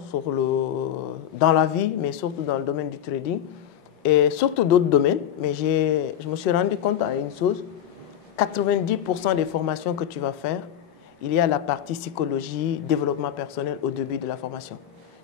dans la vie, mais surtout dans le domaine du trading, et surtout d'autres domaines. Mais je me suis rendu compte à une chose, 90% des formations que tu vas faire, il y a la partie psychologie, développement personnel au début de la formation.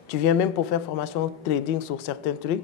Tu viens même pour faire formation trading sur certains trucs.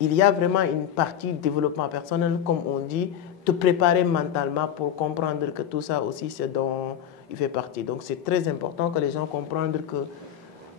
Il y a vraiment une partie développement personnel, comme on dit, te préparer mentalement pour comprendre que tout ça aussi, c'est dont il fait partie. Donc, c'est très important que les gens comprennent que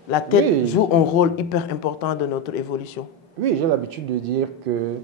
la tête joue un rôle hyper important de notre évolution. Oui, j'ai l'habitude de dire que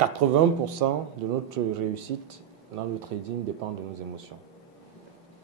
80% de notre réussite dans le trading dépend de nos émotions.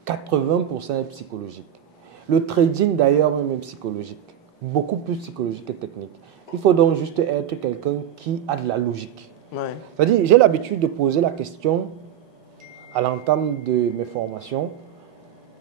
80% est psychologique. Le trading, d'ailleurs, même est psychologique. Beaucoup plus psychologique que technique. Il faut donc juste être quelqu'un qui a de la logique. Ouais. C'est-à-dire, j'ai l'habitude de poser la question à l'entame de mes formations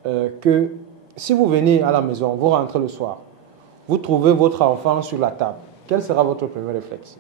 que si vous venez à la maison, vous rentrez le soir, vous trouvez votre enfant sur la table, quel sera votre premier réflexe?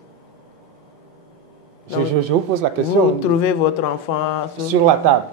Je vous pose la question. Vous trouvez votre enfant sur la table.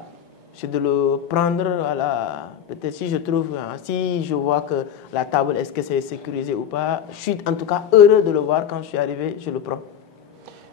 C'est de le prendre à la... Peut-être si je vois que la table, est-ce que c'est sécurisé ou pas, je suis en tout cas heureux de le voir quand je suis arrivé, je le prends.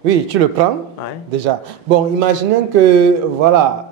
Oui, tu le prends déjà. Bon, imaginez que, voilà,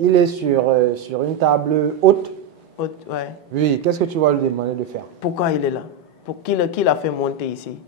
il est sur une table haute. Haute, ouais. Oui, qu'est-ce que tu vas lui demander de faire? Pourquoi il est là? Pour qui l'a fait monter ici?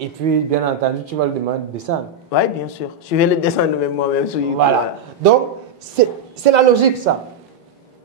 Et puis, bien entendu, tu vas lui demander de descendre. Oui, bien sûr. Je vais le descendre même moi-même. Voilà. Donc, c'est la logique, ça.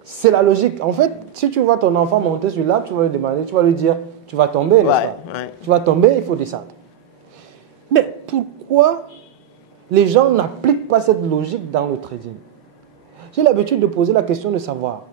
C'est la logique. En fait, si tu vois ton enfant monter sur l'arbre, tu vas lui demander, tu vas lui dire, tu vas tomber, n'est-ce pas? Tu vas tomber, il faut descendre. Mais pourquoi les gens n'appliquent pas cette logique dans le trading? J'ai l'habitude de poser la question de savoir,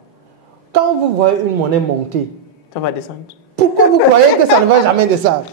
quand vous voyez une monnaie monter, ça va descendre. Pourquoi vous croyez que ça ne va jamais descendre?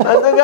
En tout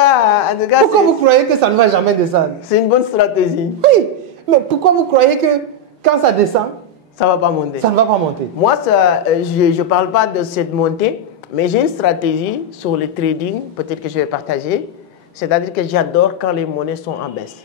cas, pourquoi vous croyez que ça ne va jamais descendre? C'est une bonne stratégie. Oui, mais pourquoi vous croyez que quand ça descend, ça ne va pas monter? Ça ne va pas monter. Moi, je ne parle pas de cette montée, mais j'ai une stratégie sur le trading, peut-être que je vais partager. C'est-à-dire que j'adore quand les monnaies sont en baisse.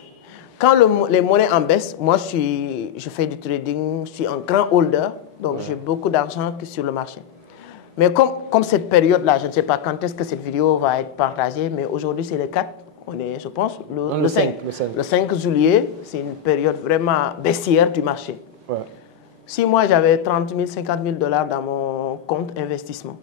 Quand les monnaies en baisse, moi, je fais du trading, je suis un grand holder, donc j'ai beaucoup d'argent sur le marché. Mais comme cette période-là, je ne sais pas quand est-ce que cette vidéo va être partagée, mais aujourd'hui, c'est le 4, on est, je pense, le 5. Le 5 juillet, c'est une période vraiment baissière du marché. Ouais. Si moi, j'avais 30 000, 50 000 $ dans mon compte investissement,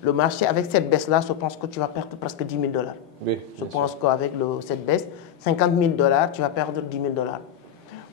le marché, avec cette baisse-là, je pense que tu vas perdre presque 10 000 $. Oui, je pense qu'avec cette baisse, 50 000 $, tu vas perdre 10 000 $.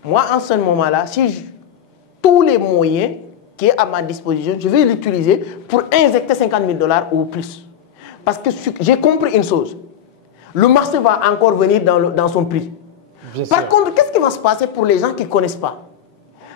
Moi, en ce moment-là, si tous les moyens qui est à ma disposition, je vais l'utiliser pour injecter 50 000 $ ou plus. Parce que j'ai compris une chose. Le marché va encore venir dans son prix. Par contre, qu'est-ce qui va se passer pour les gens qui ne connaissent pas?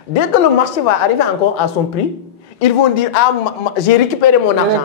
Dès que le marché va arriver encore à son prix, ils vont dire, ah, j'ai récupéré mon argent.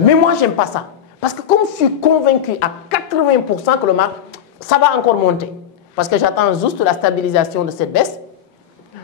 Mais moi, je n'aime pas ça. Parce que comme je suis convaincu à 80% que le marché, ça va encore monter. Parce que j'attends juste la stabilisation de cette baisse.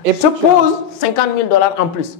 Et je pose 50 000 $ en plus.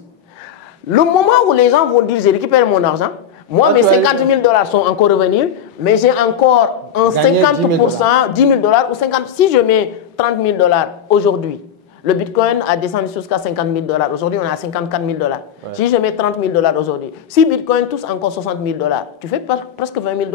Le moment où les gens vont dire, j'ai récupéré mon argent, moi, mes 50 000 $ sont encore revenus, mais j'ai encore un 50%, 10 000 $ ou 50 000. Si je mets 30 000 $ aujourd'hui, le Bitcoin a descendu jusqu'à 50 000 $. Aujourd'hui, on est à 54 000 $. Ouais. Si je mets 30 000 $ aujourd'hui, si Bitcoin touche encore 60 000 $, tu fais presque 20 000 $.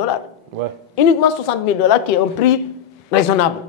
Ouais. Uniquement 60 000 $ qui est un prix raisonnable.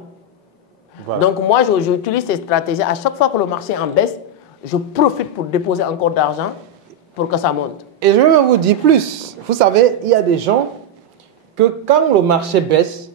Voilà. Donc moi, j'utilise ces stratégies. À chaque fois que le marché est en baisse, je profite pour déposer encore d'argent pour que ça monte. Et je vais même vous dire plus. Vous savez, il y a des gens que quand le marché baisse,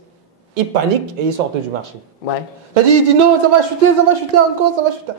ils paniquent et ils sortent du marché. Ouais. C'est-à-dire, ils disent non, ça va chuter encore, ça va chuter.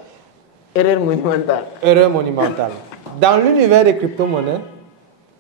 Erreur monumentale. Erreur monumentale. Dans l'univers des crypto-monnaies,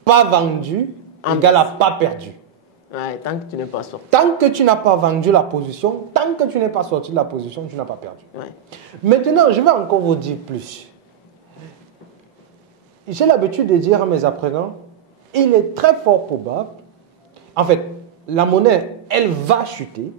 pas vendu égale à pas perdu. Ouais, tant que tu n'es pas sorti. Tant que tu n'as pas vendu la position, tant que tu n'es pas sorti de la position, tu n'as pas perdu. Ouais. Maintenant, je vais encore vous dire plus. J'ai l'habitude de dire à mes apprenants, il est très fort probable, en fait, la monnaie, elle va chuter,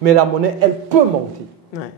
mais la monnaie, elle peut monter. Ouais.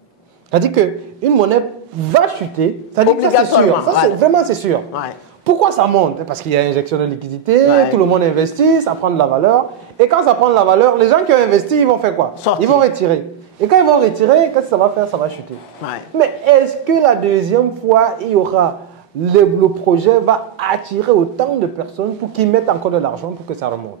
C'est-à-dire qu'une monnaie va chuter, c'est-à-dire que ça, c'est sûr. Ça, vraiment, c'est sûr. Ouais. Pourquoi ça monte? Parce qu'il y a injection de liquidité, tout le monde investit, ça prend de la valeur. Et quand ça prend de la valeur, les gens qui ont investi, ils vont faire quoi? Sortir. Ils vont retirer. Et quand ils vont retirer, qu'est-ce que ça va faire? Ça va chuter. Ouais. Mais est-ce que la deuxième fois, il y aura le projet va attirer autant de personnes pour qu'ils mettent encore de l'argent pour que ça remonte?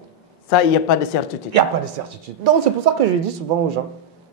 Ça, il n'y a pas de certitude. Il n'y a pas de certitude. Donc, c'est pour ça que je dis souvent aux gens,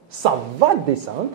ça va descendre,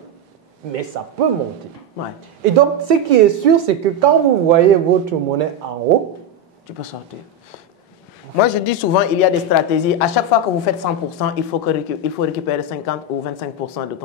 mais ça peut monter. Ouais. Et donc, ce qui est sûr, c'est que quand vous voyez votre monnaie en haut, tu peux sortir. Moi, je dis souvent, il y a des stratégies. À chaque fois que vous faites 100%, il faut récupérer 50 ou 25% de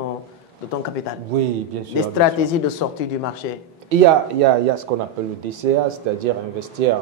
ton capital. Oui, bien sûr. Des stratégies de sortie du marché. Il y a ce qu'on appelle le DCA, c'est-à-dire investir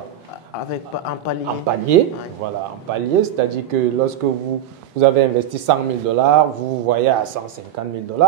en palier. En palier, ouais. Voilà, en palier, c'est-à-dire que lorsque vous avez investi 100 000 $, vous voyez à 150 000 $.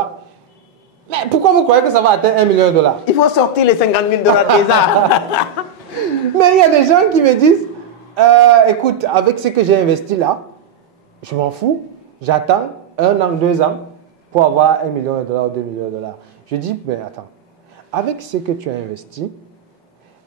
Mais pourquoi vous croyez que ça va atteindre 1 million de $? Il faut sortir les 50 000 $ déjà. Mais il y a des gens qui me disent, écoute, avec ce que j'ai investi là, je m'en fous, j'attends 1 an, 2 ans pour avoir 1 million de $, ou 2 millions de $. Je dis, mais attends, avec ce que tu as investi,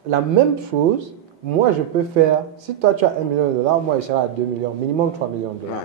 la même chose, moi je peux faire, si toi tu as 1 million de $, moi je serai à 2 millions, minimum 3 millions de $. Ouais.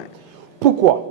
Pourquoi?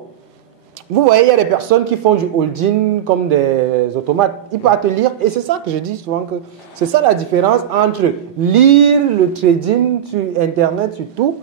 Vous voyez, il y a des personnes qui font du holding comme des automates. Ils peuvent te lire. Et c'est ça que je dis souvent, que c'est ça la différence entre lire le trading sur Internet, sur tout,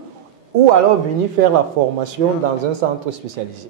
ou alors venir faire la formation dans un centre spécialisé.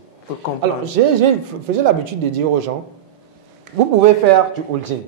Alors, j'ai l'habitude de dire aux gens, vous pouvez faire du holding.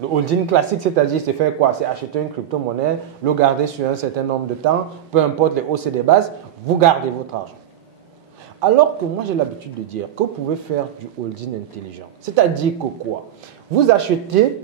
Le holding classique, c'est-à-dire, c'est faire quoi? C'est acheter une crypto-monnaie, le garder sur un certain nombre de temps, peu importe les hausses et les bases, vous gardez votre argent. Alors que moi, j'ai l'habitude de dire que vous pouvez faire du holding intelligent. C'est-à-dire que quoi? Vous achetez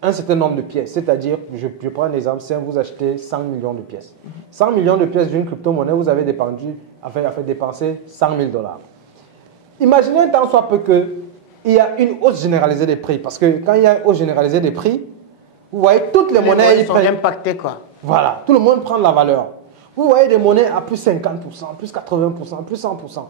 un certain nombre de pièces. C'est-à-dire, je prends un exemple simple, vous achetez 100 millions de pièces. 100 millions de pièces d'une crypto-monnaie, vous avez dépensé 100 000 $. Imaginez un temps soit peu qu'il y a une hausse généralisée des prix. Parce que quand il y a une hausse généralisée des prix, vous voyez, toutes les monnaies sont impactées, quoi. Voilà, tout le monde prend de la valeur. Vous voyez des monnaies à plus 50%, plus 80%, plus 100%.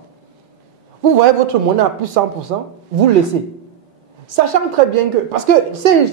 Vous voyez votre monnaie à plus 100%, vous laissez. Sachant très bien que, parce que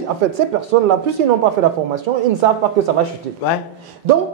en fait, ces personnes-là, plus ils n'ont pas fait la formation, ils ne savent pas que ça va chuter. Ouais. Donc,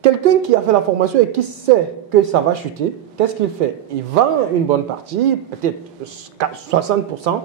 quelqu'un qui a fait la formation et qui sait que ça va chuter, qu'est-ce qu'il fait? Il vend une bonne partie, peut-être 60%,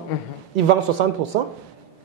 il vend 60%,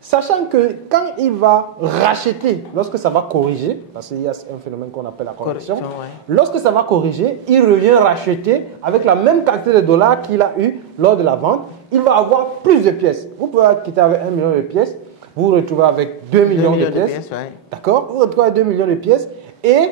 sachant que quand il va racheter, lorsque ça va corriger, parce qu'il y a un phénomène qu'on appelle la correction, lorsque ça va corriger, il revient racheter avec la même quantité de dollars qu'il a eu lors de la vente, il va avoir plus de pièces. Vous pouvez quitter avec 1 million de pièces, vous vous retrouvez avec 2 millions de pièces. D'accord? Vous vous retrouvez avec 2 millions de pièces et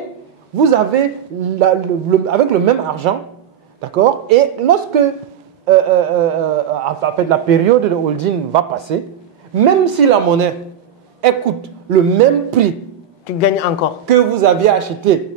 vous avez avec le même argent, d'accord? Et lorsque la période de holding va passer, même si la monnaie coûte le même prix, tu gagnes encore, que vous aviez acheté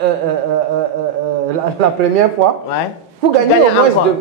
la première fois, vous gagnez au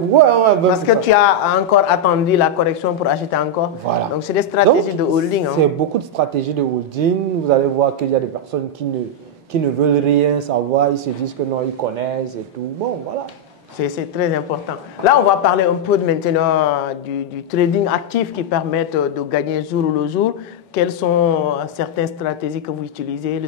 moins de... Parce que tu as encore attendu la correction pour acheter encore. Voilà. Donc, c'est des stratégies de holding. C'est beaucoup de stratégies de holding. Vous allez voir qu'il y a des personnes qui ne veulent rien savoir. Ils se disent que non, ils connaissent et tout. Bon, voilà. C'est très important. Là, on va parler un peu maintenant du trading actif qui permettent de gagner jour le jour. Quelles sont certaines stratégies que vous utilisez? Le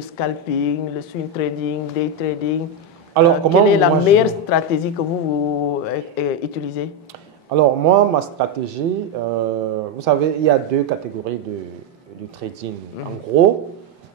scalping, le swing trading, day trading. Alors, quelle est la meilleure stratégie que vous utilisez? Alors, moi, ma stratégie, vous savez, il y a deux catégories de trading. En gros,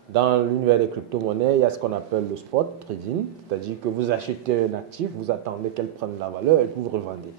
dans l'univers des crypto-monnaies, il y a ce qu'on appelle le spot trading, c'est-à-dire que vous achetez un actif, vous attendez qu'elle prenne de la valeur et vous revendez.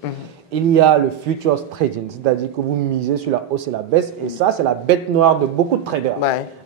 Il y a le futures trading, c'est-à-dire que vous misez sur la hausse et la baisse, et ça, c'est la bête noire de beaucoup de traders.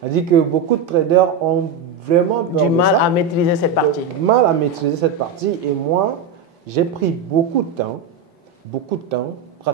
C'est-à-dire que beaucoup de traders ont vraiment du mal à maîtriser cette partie. Du mal à maîtriser cette partie, et moi, j'ai pris beaucoup de temps,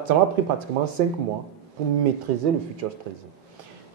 ça m'a pris pratiquement 5 mois pour maîtriser le futures trading.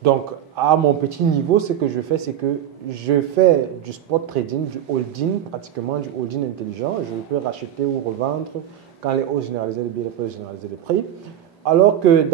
Donc, à mon petit niveau, ce que je fais, c'est que je fais du spot trading, du holding, pratiquement du holding intelligent. Je peux racheter ou revendre quand les hausses généralisées des billets, les hausses généralisées des prix. Alors que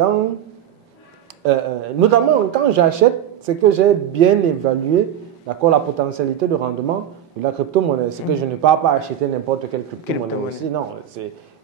notamment quand j'achète, c'est que j'ai bien évalué la potentialité de rendement de la crypto-monnaie. C'est que je ne pars pas acheter n'importe quelle crypto-monnaie aussi. Non,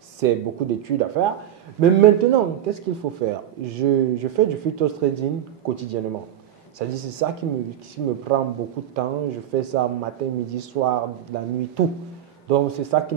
c'est beaucoup d'études à faire. Mais maintenant, qu'est-ce qu'il faut faire? Je fais du futures trading quotidiennement. C'est-à-dire c'est ça qui me prend beaucoup de temps. Je fais ça matin, midi, soir, la nuit, tout. Donc c'est ça qui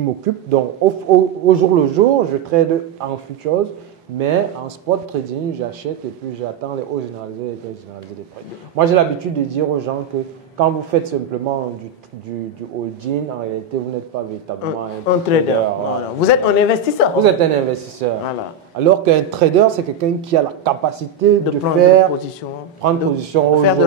m'occupe. Donc au jour le jour, je trade en futures. Mais en spot trading, j'achète et puis j'attends les hausses généralisées et les baisses généralisées des prix. Moi, j'ai l'habitude de dire aux gens que quand vous faites simplement du holding, en réalité, vous n'êtes pas véritablement un trader. Voilà. Vous êtes un investisseur. Vous êtes un investisseur. Voilà. Alors qu'un trader, c'est quelqu'un qui a la capacité de prendre position, faire de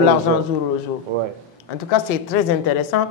l'argent jour le jour. Ouais. En tout cas, c'est très intéressant.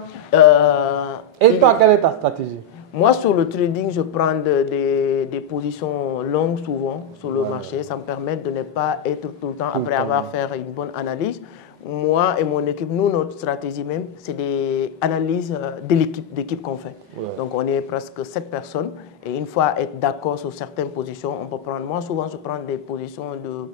Et toi, quelle est ta stratégie? Moi, sur le trading, je prends des positions longues souvent sur le marché. Ça me permet de ne pas être tout le temps, après avoir fait une bonne analyse. Moi et mon équipe, nous, notre stratégie même, c'est des analyses d'équipe qu'on fait. Donc, on est presque 7 personnes. Et une fois être d'accord sur certaines positions, on peut prendre... Moi, souvent, je prends des positions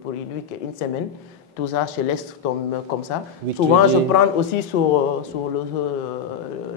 pour une semaine. Tout ça, je laisse tomber comme ça. Souvent, je prends aussi sur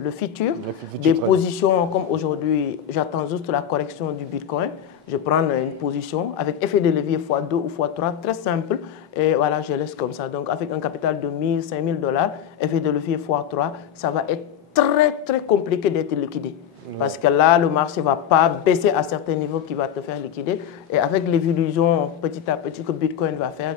le futur, des positions comme aujourd'hui, j'attends juste la correction du Bitcoin. Je prends une position avec effet de levier x2 ou x3, très simple. Et voilà, je laisse comme ça. Donc, avec un capital de 1 000, 5 000 $, effet de levier x3, ça va être très, très compliqué d'être liquidé. Parce que là, le marché ne va pas baisser à certains niveaux qui va te faire liquider. Et avec l'évolution petit à petit que Bitcoin va faire,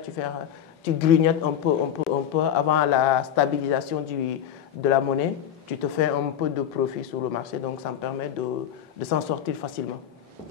tu grignotes un peu avant la stabilisation de la monnaie. tu te fais un peu de profit sur le marché, donc ça me permet de s'en sortir facilement.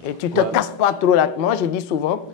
Et tu ne te casses pas trop là. Moi, je dis souvent,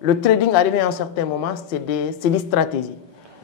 le trading arrivé à un certain moment, c'est des stratégies.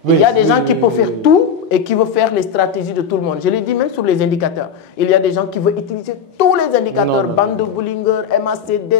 Oui, il y a des gens qui peuvent faire tout et qui veulent faire les stratégies de tout le monde. Je l'ai dit même sur les indicateurs. Il y a des gens qui veulent utiliser tous les indicateurs, bande de Bollinger, MACD,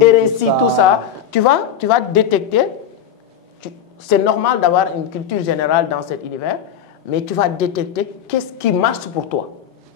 RSI, tout ça. Tu vas détecter, c'est normal d'avoir une culture générale dans cet univers, mais tu vas détecter qu'est-ce qui marche pour toi.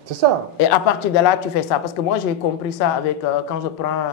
C'est ça. Et à partir de là, tu fais ça. Parce que moi, j'ai compris ça avec, quand je prends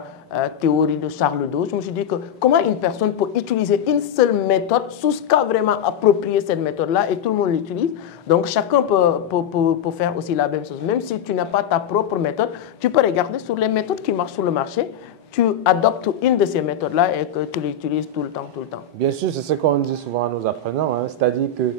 théorie de Charles II, je me suis dit que comment une personne peut utiliser une seule méthode, sous ce cas vraiment approprié cette méthode-là, et tout le monde l'utilise. Donc, chacun peut faire aussi la même chose. Même si tu n'as pas ta propre méthode, tu peux regarder sur les méthodes qui marchent sur le marché. Tu adoptes une de ces méthodes-là et que tu l'utilises tout le temps, tout le temps. Bien sûr, c'est ce qu'on dit souvent à nos apprenants. Hein. C'est-à-dire qu'il ne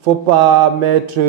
faut pas mettre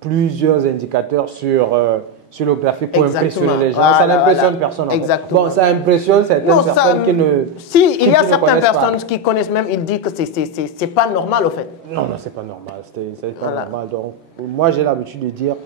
plusieurs indicateurs sur le graphique pour impressionner les gens. Voilà, ça n'impressionne personne. Exactement. Bon, ça impressionne certaines personnes qui ne. Si, il y a certaines personnes qui connaissent même, ils disent que c'est pas normal au fait. Non, c'est pas normal. C'est pas normal. Donc, moi, j'ai l'habitude de dire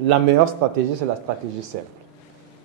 la meilleure stratégie, c'est la stratégie simple.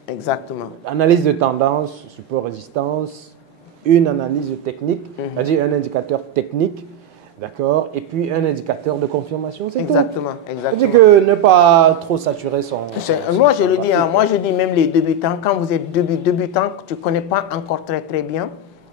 Exactement. Analyse de tendance, support résistance, une analyse technique, c'est-à-dire un indicateur technique. D'accord. Et puis un indicateur de confirmation, c'est tout. Exactement. C'est-à-dire que ne pas trop saturer son. Moi, je le dis, hein, moi, je dis même les débutants, quand vous êtes débutant, que tu ne connais pas encore très bien,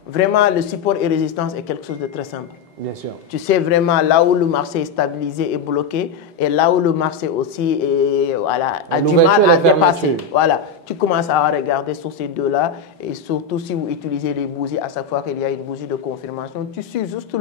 vraiment, le support et résistance est quelque chose de très simple. Bien sûr. Tu sais vraiment là où le marché est stabilisé et bloqué et là où le marché aussi est, a du mal à dépasser. Voilà. Tu commences à regarder sur ces deux-là et surtout si vous utilisez les bougies à chaque fois qu'il y a une bougie de confirmation, tu suis juste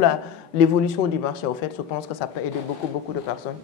l'évolution du marché. Au fait, je pense que ça peut aider beaucoup de personnes.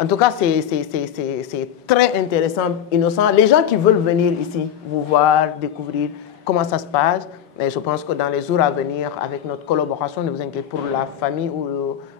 En tout cas, c'est très intéressant, innocent. Les gens qui veulent venir ici, vous voir, découvrir comment ça se passe, mais je pense que dans les jours à venir, avec notre collaboration, ne vous inquiétez pas, pour la famille ou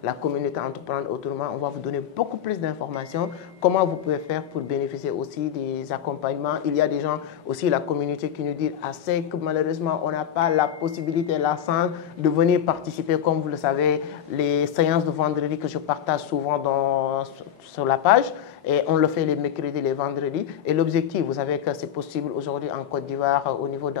la communauté Entreprendre Autrement, on va vous donner beaucoup plus d'informations. Comment vous pouvez faire pour bénéficier aussi des accompagnements. Il y a des gens aussi, la communauté qui nous dit assez que malheureusement, on n'a pas la possibilité, la chance de venir participer, comme vous le savez, les séances de vendredi que je partage souvent sur la page. Et on le fait les mercredis, les vendredis. Et l'objectif, vous savez que c'est possible aujourd'hui en Côte d'Ivoire, au niveau de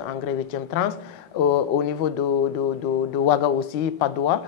Engrais 8e Trans, au niveau de Ouaga aussi, Padoua.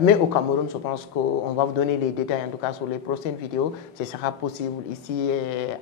Mais au Cameroun, je pense qu'on va vous donner les détails, en tout cas sur les prochaines vidéos. Ce sera possible ici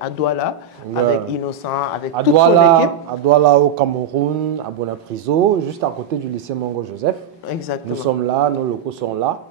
à Douala, avec Innocent, avec toute son équipe. À Douala, au Cameroun, à Bonapriso, juste à côté du lycée Mongo Joseph. Exactement. Nous sommes là, nos locaux sont là.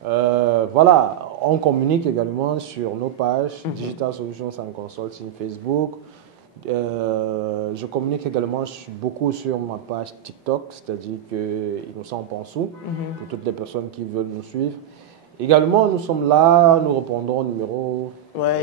Voilà, on communique également sur nos pages Digital Solutions and Consulting Facebook. Je communique également beaucoup sur ma page TikTok, c'est-à-dire que Innocent Pansou, pour toutes les personnes qui veulent nous suivre. Également, nous sommes là, nous répondons au numéro. Ouais,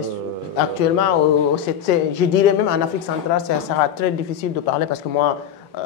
actuellement, je dirais même en Afrique centrale, ça sera très difficile de parler parce que moi,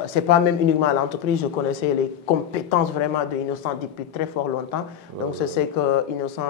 ce n'est pas même uniquement à l'entreprise, je connaissais les compétences vraiment de Innocent depuis très fort longtemps. Donc, je sais que Innocent,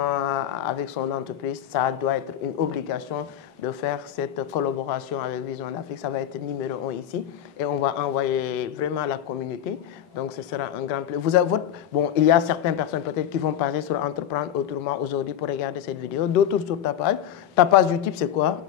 avec son entreprise, ça doit être une obligation de faire cette collaboration avec Vision d'Afrique. Ça va être numéro 1 ici et on va envoyer vraiment à la communauté. Donc, ce sera un grand plaisir. Bon, il y a certaines personnes peut-être qui vont passer sur Entreprendre Autrement aujourd'hui pour regarder cette vidéo, d'autres sur ta page. Ta page YouTube, c'est quoi?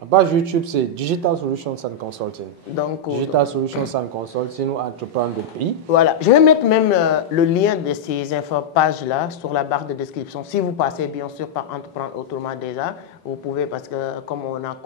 La page YouTube, c'est Digital Solutions and Consulting. Donc, Digital Solutions and Consulting ou Entreprendre de pays. Voilà, je vais mettre même le lien de ces pages-là sur la barre de description. Si vous passez bien sûr par Entreprendre Autrement déjà, vous pouvez, parce que comme on a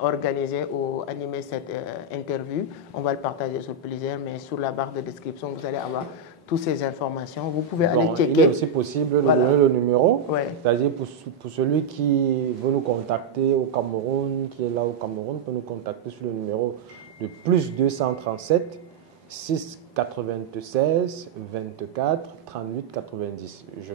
organisé ou animé cette interview, on va le partager sur plaisir, mais sur la barre de description, vous allez avoir toutes ces informations. Vous pouvez aller checker. Il est aussi possible de donner le numéro. Ouais. C'est-à-dire pour celui qui veut nous contacter au Cameroun, qui est là au Cameroun, peut nous contacter sur le numéro de plus 237 696 24 38 90. Je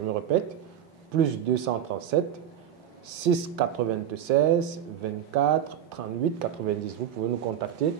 me répète, plus 237 696 24 38 90. Vous pouvez nous contacter.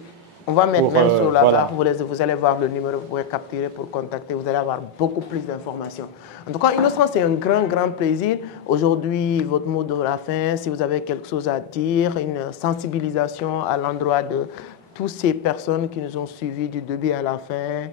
On va mettre même sur la barre, vous allez voir le numéro, vous pouvez capturer pour contacter, vous allez avoir beaucoup plus d'informations. En tout cas, Innocent, c'est un grand plaisir. Aujourd'hui, votre mot de la fin, si vous avez quelque chose à dire, une sensibilisation à l'endroit de toutes ces personnes qui nous ont suivis du début à la fin,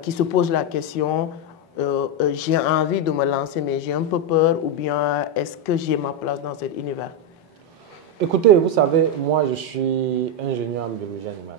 qui se posent la question, j'ai envie de me lancer, mais j'ai un peu peur, ou bien est-ce que j'ai ma place dans cet univers? Écoutez, vous savez, moi je suis ingénieur en biologie animale.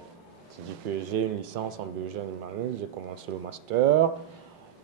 C'est-à-dire que j'ai une licence en biologie animale, j'ai commencé le master,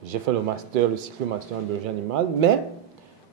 j'ai fait le cycle master en biologie animale, mais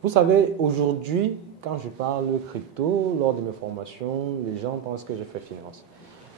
vous savez, aujourd'hui, quand je parle de crypto, lors de mes formations, les gens pensent que je fais finance.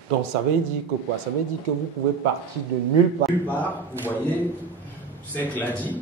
Donc ça veut dire que quoi? Ça veut dire que vous pouvez partir de nulle part. Nulle part, vous voyez, c'est l'a dit.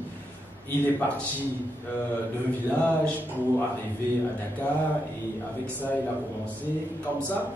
Il est parti d'un village pour arriver à Dakar et avec ça, il a commencé comme ça.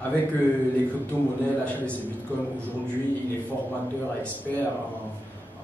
Avec les crypto-monnaies, l'achat de ces bitcoins, aujourd'hui, il est formateur, expert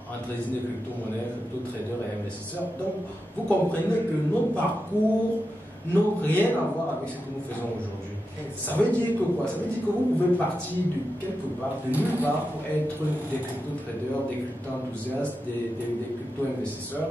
en trading de crypto-monnaies, crypto-trader et investisseur. Donc, vous comprenez que nos parcours n'ont rien à voir avec ce que nous faisons aujourd'hui. Ça veut dire que quoi? Ça veut dire que vous pouvez partir de quelque part, de nulle part, pour être des crypto-traders, des crypto-enthousiastes, des crypto-investisseurs,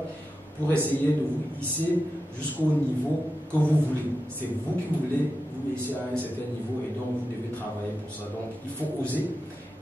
pour essayer de vous hisser jusqu'au niveau que vous voulez. C'est vous qui voulez vous hisser à un certain niveau et donc vous devez travailler pour ça. Donc il faut oser,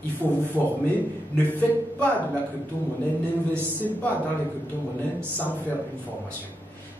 il faut vous former. Ne faites pas de la crypto-monnaie, n'investissez pas dans les crypto-monnaies sans faire une formation.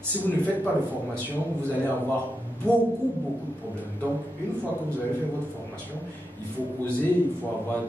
Si vous ne faites pas de formation, vous allez avoir beaucoup de problèmes. Donc, une fois que vous avez fait votre formation, il faut oser, il faut avoir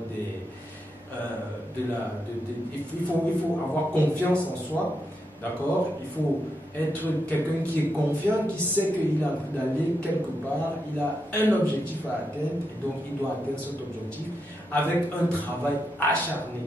il faut avoir confiance en soi, d'accord? Il faut être quelqu'un qui est confiant, qui sait qu'il a envie d'aller quelque part, il a un objectif à atteindre, et donc il doit atteindre cet objectif avec un travail acharné.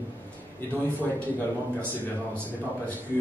Et donc, il faut être également persévérant. Ce n'est pas parce que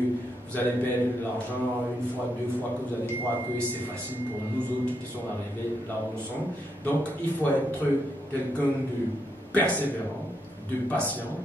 vous allez perdre de l'argent une fois, deux fois, que vous allez croire que c'est facile pour nous autres qui sommes arrivés là où nous sommes. Donc, il faut être quelqu'un de persévérant, de patient.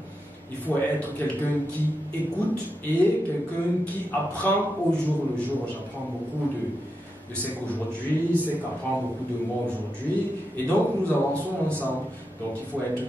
Il faut être quelqu'un qui écoute et quelqu'un qui apprend au jour le jour. J'apprends beaucoup de ce qu'aujourd'hui, c'est qu'apprend beaucoup de moi aujourd'hui. Et donc, nous avançons ensemble. Donc, il faut être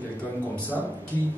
quelqu'un comme ça qui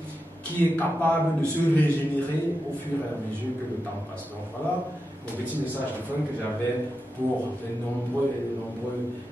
est capable de se régénérer au fur et à mesure que le temps passe. Donc voilà mon petit message de fin que j'avais pour les nombreux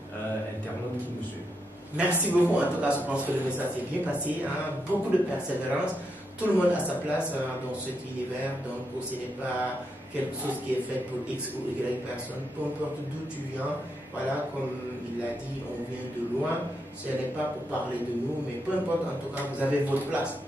internautes qui nous suivent. Merci beaucoup. En tout cas, je pense que le message est bien passé. Hein? Beaucoup de persévérance. Tout le monde a sa place dans cet univers. Donc, ce n'est pas quelque chose qui est fait pour X ou Y personne. Peu importe d'où tu viens. Voilà, comme il l'a dit, on vient de loin. Ce n'est pas pour parler de nous, mais peu importe, en tout cas, vous avez votre place.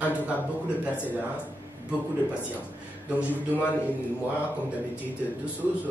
En tout cas, beaucoup de persévérance, beaucoup de patience. Donc, je vous demande, moi, comme d'habitude, deux choses.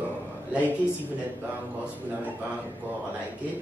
Likez si vous n'êtes pas encore, si vous n'avez pas encore liké.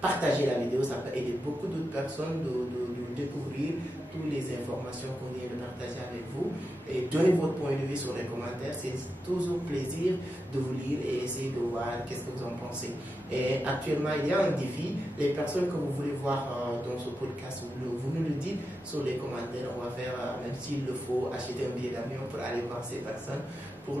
Partagez la vidéo, ça peut aider beaucoup d'autres personnes de découvrir toutes les informations qu'on vient de partager avec vous. Et donnez votre point de vue sur les commentaires. C'est toujours plaisir de vous lire et essayer de voir qu'est-ce que vous en pensez. Et actuellement, il y a un défi. Les personnes que vous voulez voir dans ce podcast, vous nous le dites sur les commentaires. On va faire, même s'il le faut, acheter un billet d'avion pour aller voir ces personnes, pour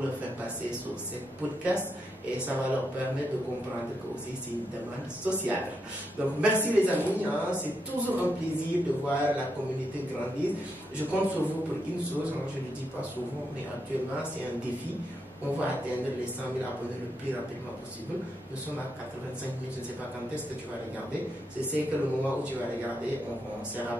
le faire passer sur ce podcast. Et ça va leur permettre de comprendre que aussi c'est une demande sociale. Donc merci les amis, hein, c'est toujours un plaisir de voir la communauté grandir. Je compte sur vous pour une chose, moi je ne le dis pas souvent, mais actuellement c'est un défi. On va atteindre les 100 000 abonnés le plus rapidement possible. Nous sommes à 85 000, je ne sais pas quand est-ce que tu vas regarder. C'est que le moment où tu vas regarder, on sera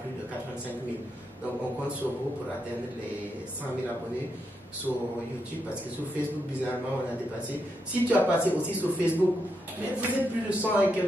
plus de 85 000. Donc on compte sur vous pour atteindre les 100 000 abonnés sur YouTube, parce que sur Facebook, bizarrement, on a dépassé. Si tu as passé aussi sur Facebook, mais vous êtes plus de 120 000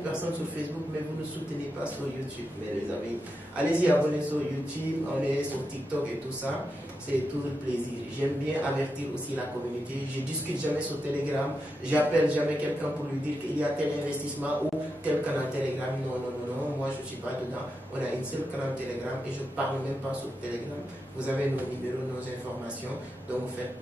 personnes sur Facebook, mais vous ne soutenez pas sur YouTube, mes les amis. Allez-y, abonnez sur YouTube, on est sur TikTok et tout ça. C'est toujours plaisir. J'aime bien avertir aussi la communauté. Je discute jamais sur Telegram. J'appelle jamais quelqu'un pour lui dire qu'il y a tel investissement ou tel canal Telegram. Non, non, non, non. Moi, je ne suis pas dedans. On a une seule canal Telegram et je ne parle même pas sur Telegram. Vous avez nos numéros, nos informations. Donc, faites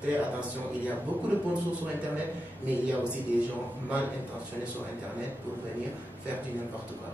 très attention. Il y a beaucoup de bonnes choses sur Internet, mais il y a aussi des gens mal intentionnés sur Internet pour venir faire du n'importe quoi.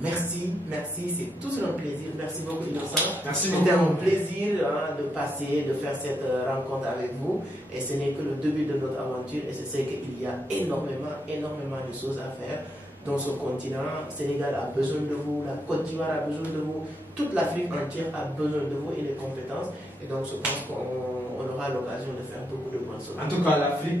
Merci, merci, c'est toujours un plaisir. Merci beaucoup, Innocent. Merci beaucoup. C'était un plaisir de passer, de faire cette rencontre avec vous. Et ce n'est que le début de notre aventure. Et je sais qu'il y a énormément de choses à faire dans ce continent. Le Sénégal a besoin de vous, la Côte d'Ivoire a besoin de vous, toute l'Afrique entière a besoin de vous et les compétences. Et donc, je pense qu'on aura l'occasion de faire beaucoup de bonnes choses. En tout cas, l'Afrique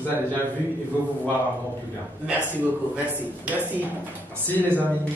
vous a déjà vu et veut vous voir encore plus grand. Merci beaucoup, merci. Merci. Merci les amis.